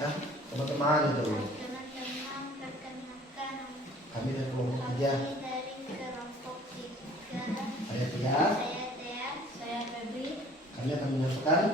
Nah, teman-teman itu. Kami dari kelompok 3. Saya Tias. Saya Febri. Kami akan menyampaikan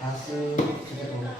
hasil kerja kelompok.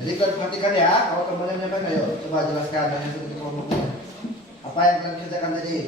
Jadi kalian perhatikan ya, kalau temannya menyampaikan, ayo coba jelaskan hasil kerja kelompoknya. Apa yang kalian kerjakan tadi?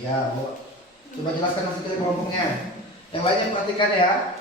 Ya, coba jelaskan hasil kerja kelompoknya. Yang lainnya perhatikan ya.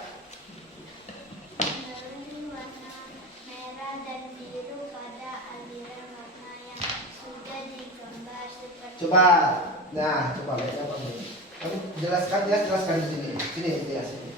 Warna merah dan biru pada aliran warna yang sudah digambar seperti. Coba, nah coba lihat apa nih. Kamu jelaskan dia, jelaskan di sini. Sini dia sini.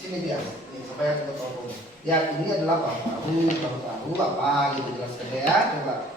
Sini dia. Nih, sampai yang ke kelompoknya. Ya, ini adalah tahu apa gitu jelaskan ya. Coba.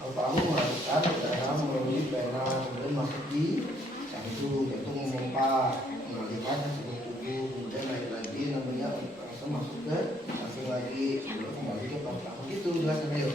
Tahu mengharuskan dalam melalui pena kemudian masuk di jantung, yaitu memompa, mengalirkan ke seluruh tubuh, kemudian naik lagi namanya langsung masuk ke langsung lagi, kemudian kembali ke paru-paru gitu jelaskan ayo.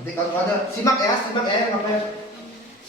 Nanti kalau ada simak ya apa ya?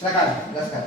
Silakan jelaskan.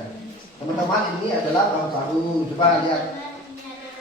Teman-teman ini adalah paru-paru, coba lihat,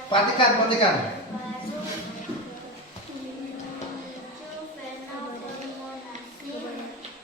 perhatikan.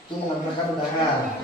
Itu mengantarkan udara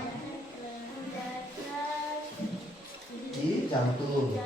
di jantung.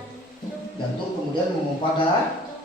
Jantung kemudian memompa darah,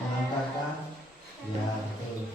mengantarkan. Ya, betul.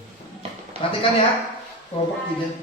Perhatikan ya, kelompok 3.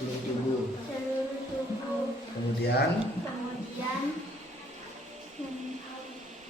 Seluruh tubuh. Kemudian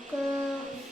ke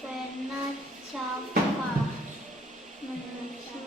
vena cava menuju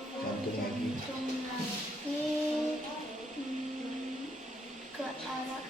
jantung lagi. ke arah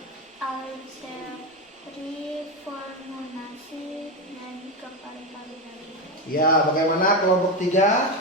Ya, bagaimana kelompok 3?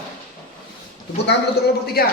Tepuk tangan untuk kelompok 3.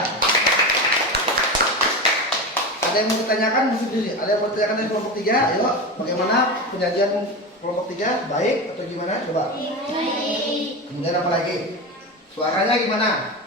Ada yang mau ditanyakan sendiri? Ada yang mau ditanyakan dari kelompok 3? Ayo, bagaimana penyajian kelompok 3? Baik atau gimana? Coba. Baik. Kemudian apa lagi? Suaranya gimana?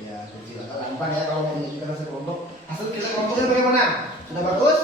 Ya, kecil agak lantang ya kalau mau menunjukkan hasil kelompok. Hasil kita kelompoknya bagaimana? Sudah bagus?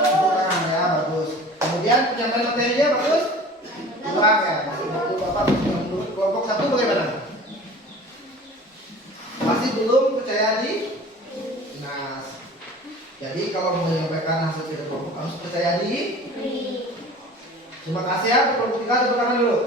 Tepuk tangan ya, bagus. Kemudian penyampaian materinya bagus? Kurang ya, masih bagus Bapak. Menurut kelompok 1 bagaimana? Masih belum percaya di Nas. Jadi kalau mau menyampaikan hasil kita kelompok harus percaya di. Terima kasih ya kelompok 3, tepuk tangan dulu.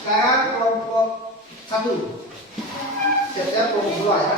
Sekarang kelompok 1. Siap-siap kelompok 2 ya.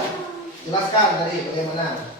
Jelaskan tadi bagaimana.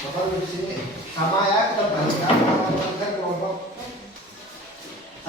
Bapak duduk di sini. Sama ya, kita perhatikan. Kita kelompok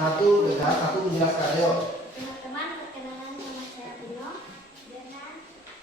1 dengar, 1 menjelaskan. Ayo. Teman-teman, perkenalan nama saya Bino. Dan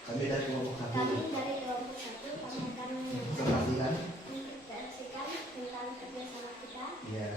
Kami dari kelompok 1. kami dari kelompok 1 kami akan Perhatikan. menginterpretasikan tentang kerjasama kita. Iya.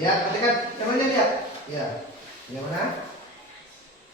Lihat, perhatikan. Namanya lihat. Iya. Bagaimana?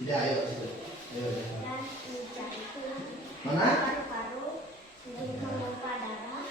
Tidak, ayo situ. Ayo. Dan mencairkan Mana? paru-paru untuk memompa darah.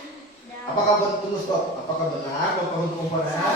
Dan Apakah betul stop? Apakah benar kalau untuk pompa darah?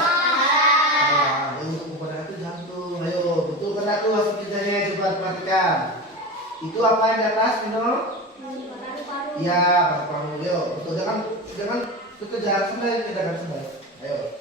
Nah, untuk pompa darah itu jantung. Ayo, betul kan aku hasil kerjanya coba perhatikan. Itu apa yang di atas, Bino? paru-paru. Iya, paru-paru. Ayo, betul. Jangan kekejar sebenarnya kita akan sebenarnya. Ayo.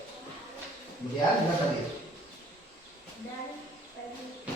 Kemudian juga tadi. Dan pergi ke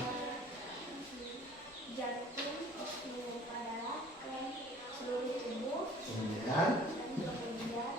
jantung untuk memompa darah ke seluruh tubuh. Kemudian Dan kemudian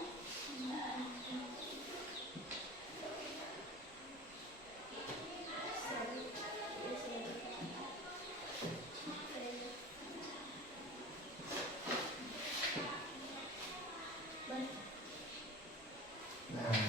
nah.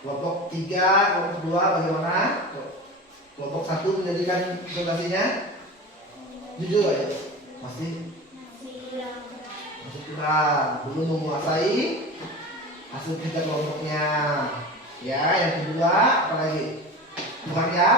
Kelompok 3, kelompok 2 bagaimana? Kelompok 1 menjadikan presentasinya? Jujur aja. Masih kurang, belum menguasai hasil kerja kelompoknya. Ya, yang kedua apalagi? Kurang ya?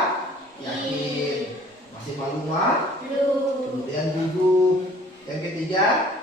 Yakin. Masih malu mah? Kemudian duduk. Yang ketiga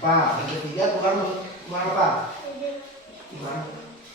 apa? Yang ketiga kurang apa? Kurang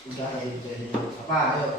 udah ya jadi apa? Ayo.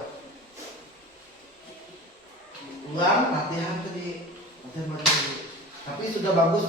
Kurang latihan tadi. Latihan maju. Tapi sudah bagus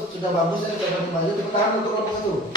ya sudah berani maju. Tepuk tangan untuk kelompok itu.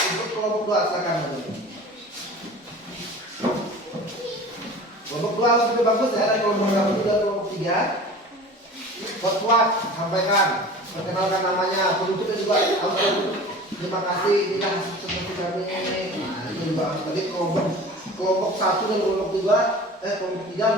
Untuk kelompok 2 silakan tadi. Kelompok 2 harus lebih bagus ya dari kelompok 1 dan kelompok 3. Kuat sampaikan, perkenalkan namanya, penutupnya juga harus berbentuk. Terima kasih, inilah seperti kami. Nah, ini juga tadi kelompok 1 dan kelompok 3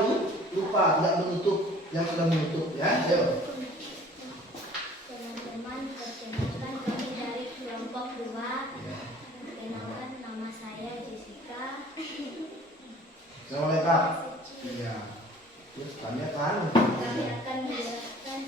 lupa tidak menutup yang sudah menutup ya. Ayo. teman-teman, perkenalkan kami dari kelompok 2. Perkenalkan nama saya Jessica. Assalamualaikum. Iya. Terus kami akan Kami akan menjelaskan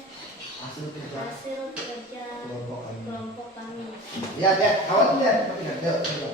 hasil kerja hasil kerja kelompok kami. lihat ya, kawan lihat, perhatikan. Ayo.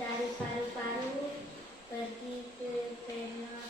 Dari paru-paru pergi ke vena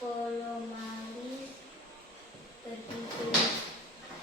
pulmonalis, pergi ke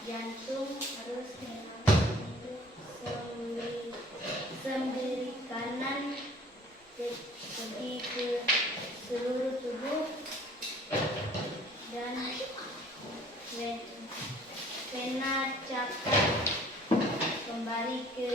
jantung, terus sembiri kanan, pergi ke seluruh tubuh, dan vena cava kembali ke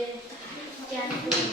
jantung.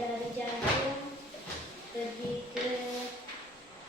Dari jantung pergi ke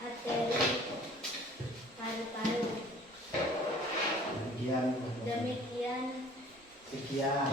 arteri paru-paru. Demikian Sekian.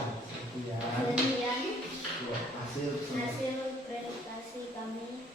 Hasil hasil presentasi kami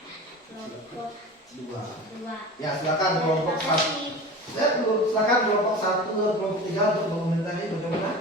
kelompok 2. Ya, silakan kelompok 1. kasih. Silakan kelompok 1 dan kelompok 3 untuk mengomentari bagaimana?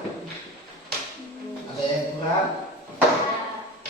Ada yang kurang?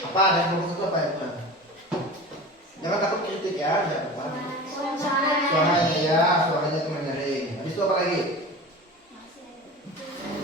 Apa ada yang kelompok 1 apa yang kurang? Jangan takut kritik ya, jangan apa. Suaranya ya, suaranya cuma nyaring. Habis itu apa lagi?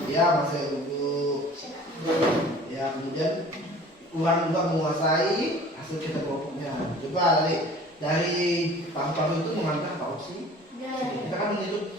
Ya, masih duduk. Ya, kemudian kurang juga menguasai hasil kita kelompoknya. Coba dari paru-paru itu mengantar apa sih? Kita kan menghirup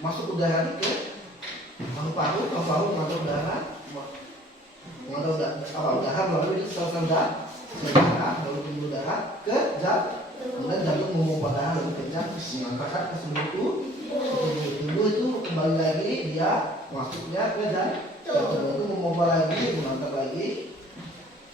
masuk udara nih ke paru-paru mengantar udara melalui sel-sel darah lalu timbul darah ke jantung, kemudian jantung memompa darah lebih kencang mengantarkan ke seluruh tubuh itu kembali lagi dia masuknya ke jantung itu memompa lagi mengantar lagi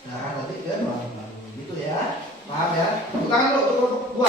darah tadi ke paru-paru gitu ya, paham ya? Tepuk tangan dulu untuk kelompok 2.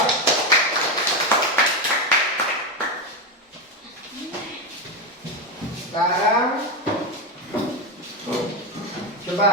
Sekarang coba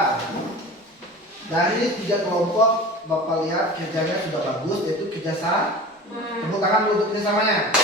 dari 3 kelompok Bapak lihat kerjanya sudah bagus, yaitu kerjasama. Tepuk tangan dulu untuk kerjasamanya.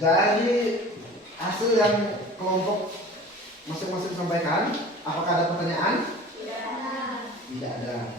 Dari hasil yang kelompok masing-masing sampaikan, apakah ada pertanyaan? Tidak ada.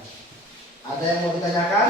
Ada yang mau ditanyakan?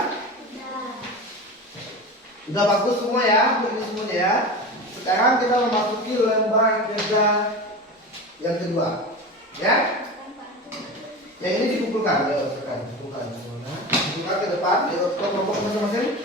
Udah bagus semua ya, begini semuanya ya. Sekarang kita memasuki lembar kerja yang kedua, ya. Yang ini dikumpulkan, ya, sekarang kumpulkan ke depan, di kelompok masing-masing.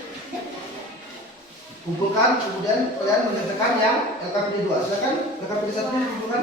Kumpulkan, kemudian kalian mengerjakan yang LKPD 2. Silakan LKPD 1 kumpulkan.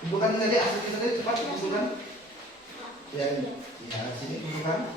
Kumpulkan tadi hasil kita tadi cepat kumpulkan. Yang ya sini kumpulkan.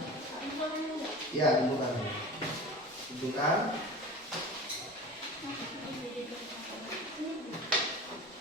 Ya, kumpulkan. Kumpulkan.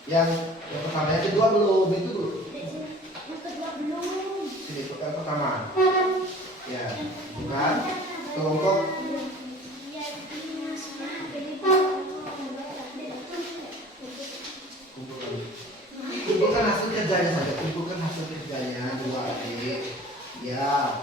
Yang pertama, yang kedua belum itu dulu. Sini yang pertama. Ya, bukan kelompok. Kumpulkan hasil kerjanya saja. Kumpulkan hasil kerjanya 2 adik. Ya.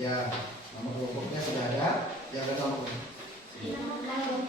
Ya, nama kelompoknya sudah ada. Yang ada nama kelompok.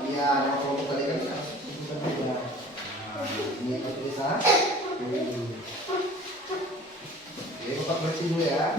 Ya, nama kelompok tadi kan kumpulkan juga. Nah, ini kita tulisan. Oke, Bapak koreksi dulu ya.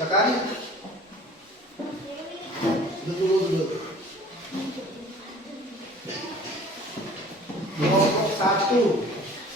Sekali. Duduk. Kelompok 1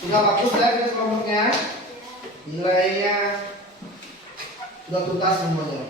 sudah bagus ya kita kelompoknya. Nilainya sudah tuntas semuanya.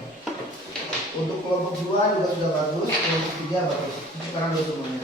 Untuk kelompok 2 juga sudah bagus, kelompok 3 bagus. Sekarang dulu semuanya.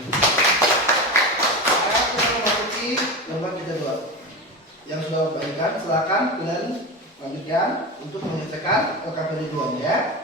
Sekarang kita memasuki lembar kerja 2. Yang sudah membagikan, silakan kalian lanjutkan untuk menyelesaikan LKPD 2 ya.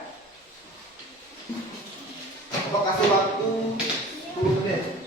Bapak kasih waktu 10 menit.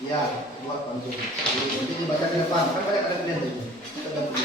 Ya, buat bantu. Jadi dibaca ke depan, kan banyak ada pilihan itu. Kita ganti.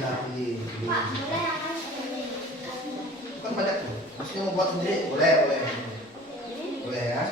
Ya, ini. Kan banyak tuh. Maksudnya mau buat sendiri, boleh. Boleh ya.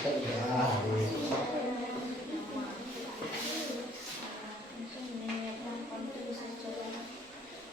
Kan udah.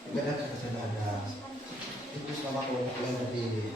Enggak ada. Itu sama kelompok lain tadi.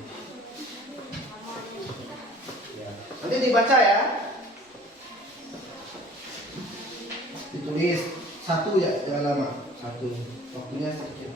Ya. Nanti dibaca ya. Ditulis 1 ya, jangan lama. 1. Waktunya sedikit.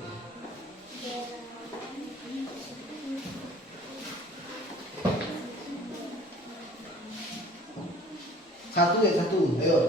1 ya, 1. Ayo.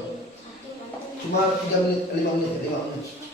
Cuma 3 menit, 5 menit. 1.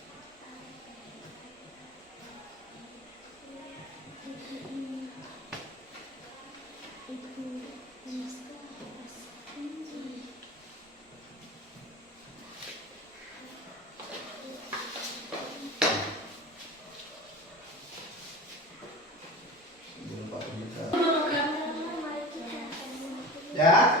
Ya,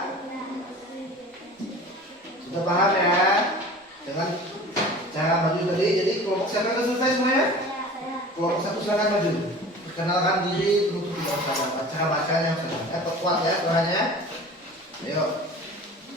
sudah paham ya dengan cara maju tadi. Jadi kelompok siapa yang selesai semuanya? Kelompok 1 silakan maju. Kenalkan diri, tutup tidak usah cara bacanya kuat ya suaranya. Ayo,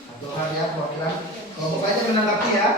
satu orang ya perwakilan kelompok aja menanggapi ya.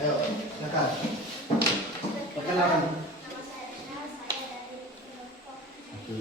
Ayo, silakan. Perkenalkan. Nama saya Rena, saya dari kelompok Satu.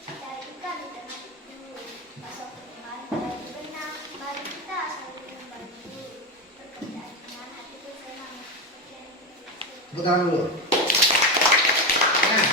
cari ikan di tengah itu. Pasok teman dari benang, mari kita saling membantu. Pekerjaan teman hati pun senang. Tepuk tangan dulu. Nah,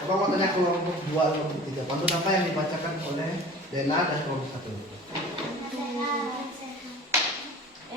Bapak mau tanya kelompok 2 kelompok 3. Pantun apa yang dibacakan oleh Dena dan kelompok 1?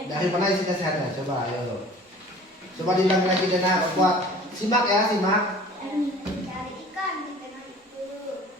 Dari mana isinya sehatnya? Coba ayo. Coba diulang lagi Dena, kuat. Simak ya, simak. Cari ikan di tengah itu.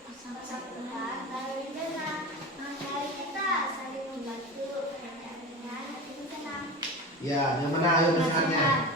Pasok teman dari benang, mari kita saling membantu. Pekerjaan teman hati pun senang. Ya, yang mana ayo misalnya?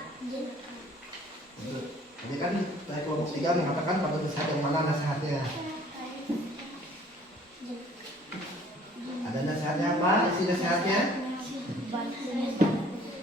Ini kan dari kelompok 3 mengatakan pantun sehat yang mana nasihatnya? Ada nasihatnya apa? Isi nasihatnya?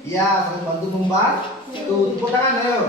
Iya, saling bantu membantu. Tepuk tangan ayo.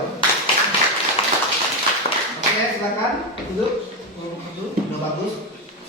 Oke, silakan duduk. Kelompok 1 udah bagus.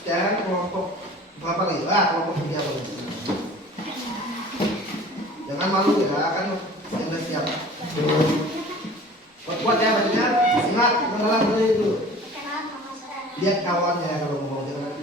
Sekarang kelompok berapa lagi? Kelompok 3 bagus. Jangan malu ya, kan sudah siap. Kuat ya bacanya. Ingat, kenalan dulu. Nama saya Lihat kawannya kalau mau jangan.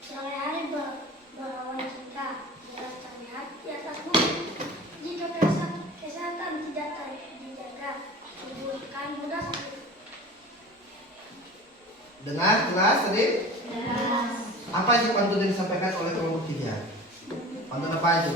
Sore hari berawan cinta, jalan terlihat di atas bumi. Jika kesehatan tidak dijaga, tubuhkan mudah sakit. Dengar jelas tadi? Apa sih pantun yang disampaikan oleh kelompok 3? Pantun apa itu?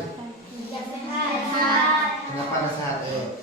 Sehat. Kenapa nasihat? Ayo.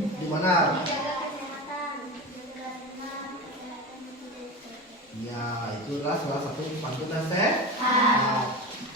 Di mana? Jaga kesehatan, jaga teman, kesehatan tidak. Ya, itu adalah salah satu pantun nasihat.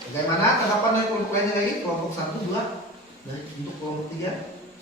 Bagaimana tanggapan dari kelompok lainnya lagi? Kelompok 1, 2, dan untuk kelompok 3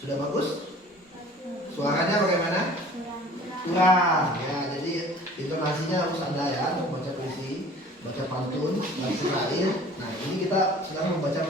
sudah bagus? Suaranya bagaimana? Kurang. Ya, jadi intonasinya harus ada ya untuk baca puisi, baca pantun, baca syair. Nah, ini kita sedang membaca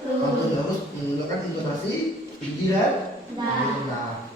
pantun harus menggunakan intonasi tinggi dan rendah.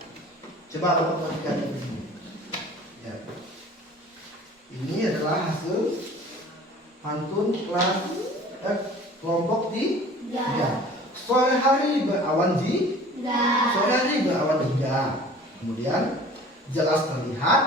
Coba Bapak perhatikan di sini. Ya. Ini adalah hasil pantun kelas kelompok 3. Sore hari berawan sore hari berawan hingga. Kemudian jelas terlihat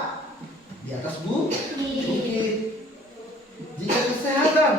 di atas bukit. Jika kesehatan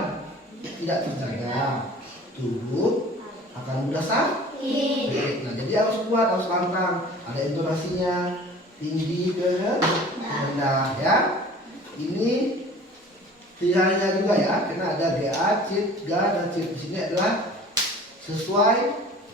tidak terjaga, tubuh akan mudah sakit. Nah, jadi harus kuat, harus lantang. Ada intonasinya tinggi ke rendah ya. Ini pilihannya juga ya, karena ada GA, CIT, GA, dan CIT. Di sini adalah sesuai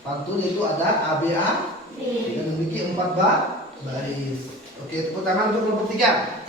pantun, yaitu ada ABA dan memiliki 4 baris. Oke, tepuk tangan untuk kelompok 3.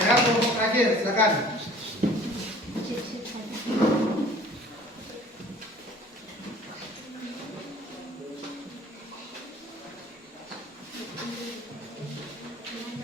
Sekarang kelompok terakhir, silakan.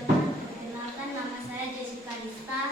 Perkenalkan, nama saya Jessica Lista.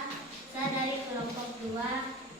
Saya dari kelompok 2.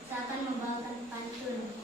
Saya akan membawakan pantun.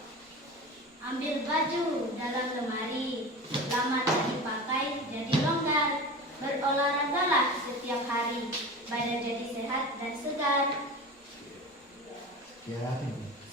Ambil baju dalam lemari, lama tak dipakai jadi longgar. Berolahragalah setiap hari, badan jadi sehat dan segar.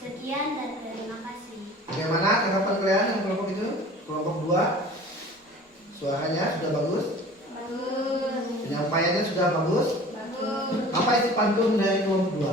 Sekian dan terima kasih. Bagaimana tanggapan kalian yang kelompok itu? Kelompok 2 suaranya sudah bagus? Bagus. Penyampaiannya sudah bagus? Bagus. Apa isi pantun dari kelompok 2?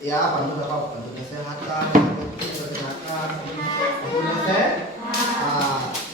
Ya, pantun apa? Pantun kesehatan, pantun kesehatan, pantun kesehatan.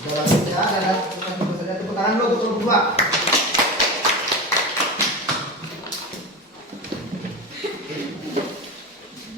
Dalam kerja dan tepuk tangan dulu untuk kelompok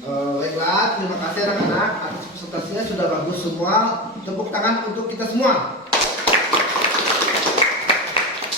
2. Baiklah, terima kasih anak-anak atas presentasinya sudah bagus semua. Tepuk tangan untuk kita semua.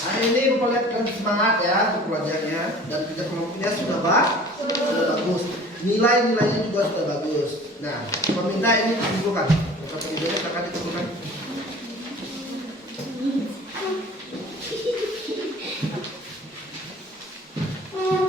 Nah, ini memperlihatkan semangat ya untuk belajarnya, dan kita kelompoknya sudah bagus. Nilai-nilainya juga sudah bagus. Nah, peminta ini dikumpulkan. Beberapa videonya akan dikumpulkan.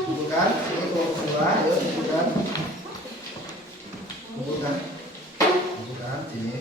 Kumpulkan, ini kelompok 2, yuk kumpulkan. Kumpulkan, sini.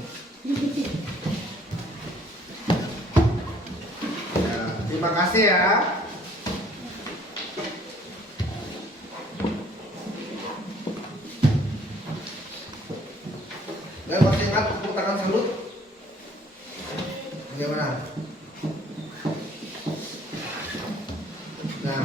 Terima kasih ya. Dan masih ingat tepuk tangan salut? Bagaimana? Nah,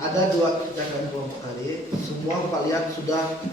ada 2 kerjaan kelompok tadi. Semua kalian sudah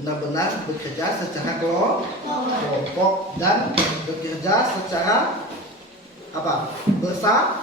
benar-benar bekerja secara kelompok dan bekerja secara apa? Bersama.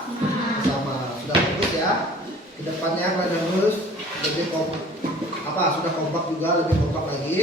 Sudah bagus ya. Kedepannya kalian harus lebih sudah kompak juga, lebih kompak lagi.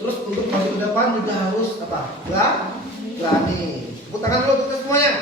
Terus untuk maju ke depan juga harus apa? Berani. Tepuk tangan dulu untuk semuanya.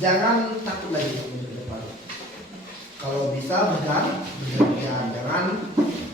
Jangan takut lagi untuk ke depan. Kalau bisa bergantian. Jangan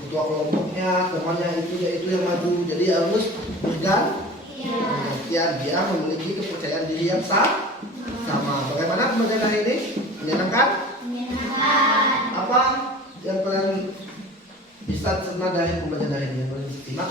ketua kelompoknya, temannya itu yang maju. Jadi harus bergantian. Dia memiliki kepercayaan diri yang sama. Bagaimana pembelajaran hari ini? Menyenangkan? Apa yang kalian bisa cerna dari pembelajaran hari ini? Yang kalian simak?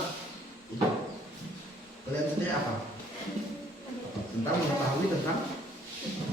Kalian sendiri apa? Tentang mengetahui tentang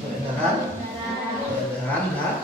peredaran dan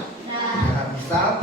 bisa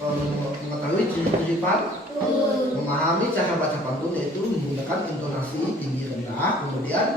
mengetahui ciri-ciri pantun, memahami cara baca pantun yaitu menggunakan intonasi tinggi rendah. Kemudian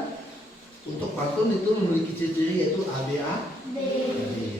untuk pantun itu memiliki ciri-ciri yaitu A, B, A, D.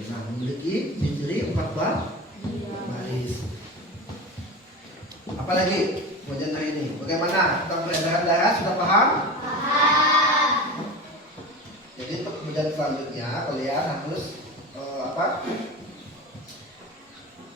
Nah, memiliki ciri-ciri 4 baris. Apalagi pembelajaran hari ini? Bagaimana tentang peredaran darah? Sudah paham? Jadi untuk pembelajaran selanjutnya kalian harus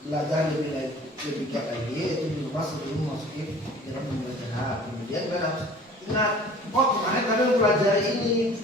belajar lebih giat lagi itu di rumah sebelum masukin dalam pembelajaran. Kemudian kalian harus ingat, kemarin kalian belajar ini,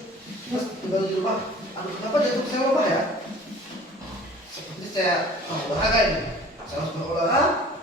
terus tinggal di rumah, kenapa jantung saya lemah ya? Seperti saya olahraga ini, saya harus berolahraga.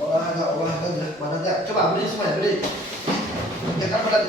Olahraga gerak badan ya. Coba berdiri semuanya, berdiri. Tegakkan badan.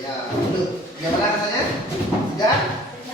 Ya, duduk. Gimana rasanya? Segar?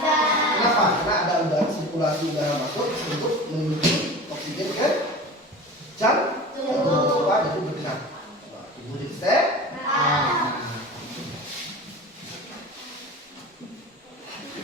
Kenapa? Karena ada udara, sirkulasi udara masuk untuk menuju oksigen ke jantung. Coba jadi bergerak. Tubuh disehat.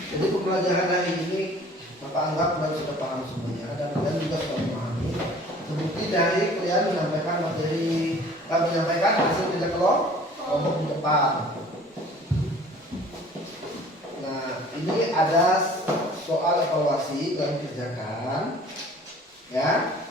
Jadi pembelajaran hari ini Bapak anggap kalian sudah paham semuanya dan kalian juga sudah memahami. Terbukti dari kalian menyampaikan materi dan menyampaikan hasil kerja kelompok di depan. Nah, ini ada soal evaluasi kalian kerjakan, ya.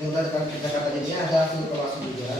Yang kalian kerjakan tadi ini ada hasil evaluasi juga.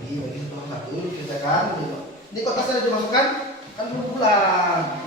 Bagi nomor 1 dikerjakan. Ini kok kasarnya dimasukkan kan belum pulang,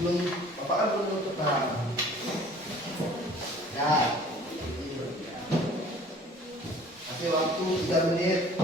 belum menentukan. Ya, kasih waktu 3 menit.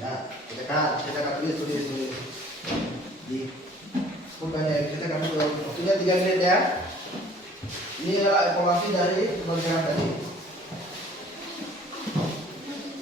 Ya, kerjakan tulis. Di bukannya kerjakan dulu. Waktunya 3 menit ya. Ini adalah evaluasi dari pembelajaran tadi.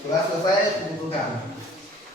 Setelah selesai kumpulkan,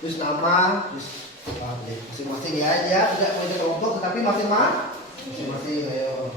terus nama, terus masing-masing ya, tidak punya kelompok tetapi masing-masing. Ayo.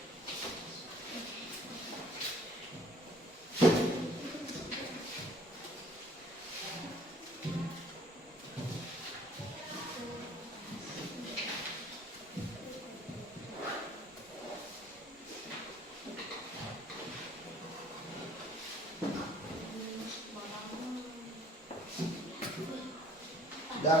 Sudah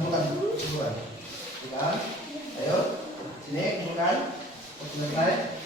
kumpulan. Ayo, sini kumpulan. Selesai.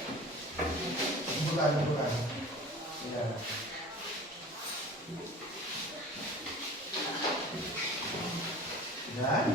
Kumpulan. Ya. Dan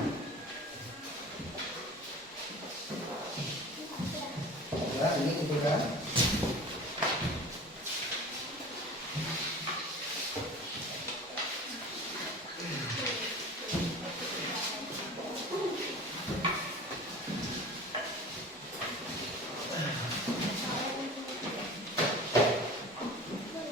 ya, ini kumpulkan.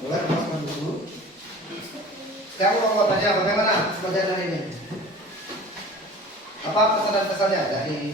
Boleh masukkan dulu. Sekarang mau tanya bagaimana pelajaran hari ini? Apa pesan-pesannya dari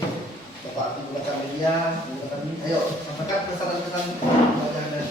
Bapak menggunakan media, menggunakan ini? Ayo, sampaikan pesan-pesan pelajaran hari ini.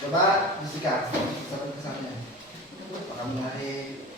Coba disikat pesan-pesannya. Apakah menarik?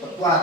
Perkuat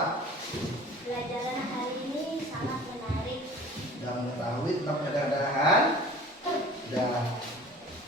Pelajaran hari ini sangat menarik. dan mengetahui tentang penyederhanaan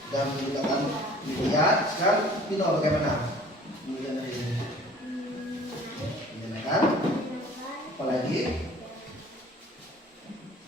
dan menggunakan media. Sekarang Pino bagaimana? Kemudian hari ini menyenangkan, apalagi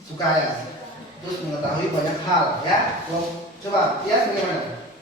suka ya. Terus mengetahui banyak hal ya. Coba ya bagaimana?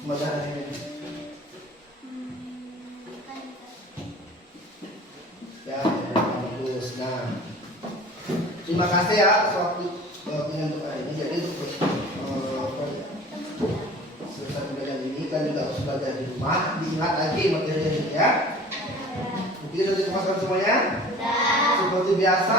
Pembelajaran hari ini. Ya, bagus. Nah, terima kasih ya atas waktunya untuk hari ini. Jadi untuk selesai pembelajaran ini kan juga harus belajar di rumah. Diingat lagi materi ini ya. Mungkin sudah dikemaskan semuanya. Seperti biasa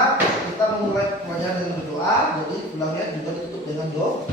kita memulai pembelajaran dengan berdoa. Jadi pulangnya juga ditutup dengan doa.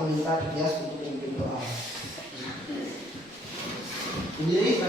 Meminta Dias untuk memimpin doa. Sendiri,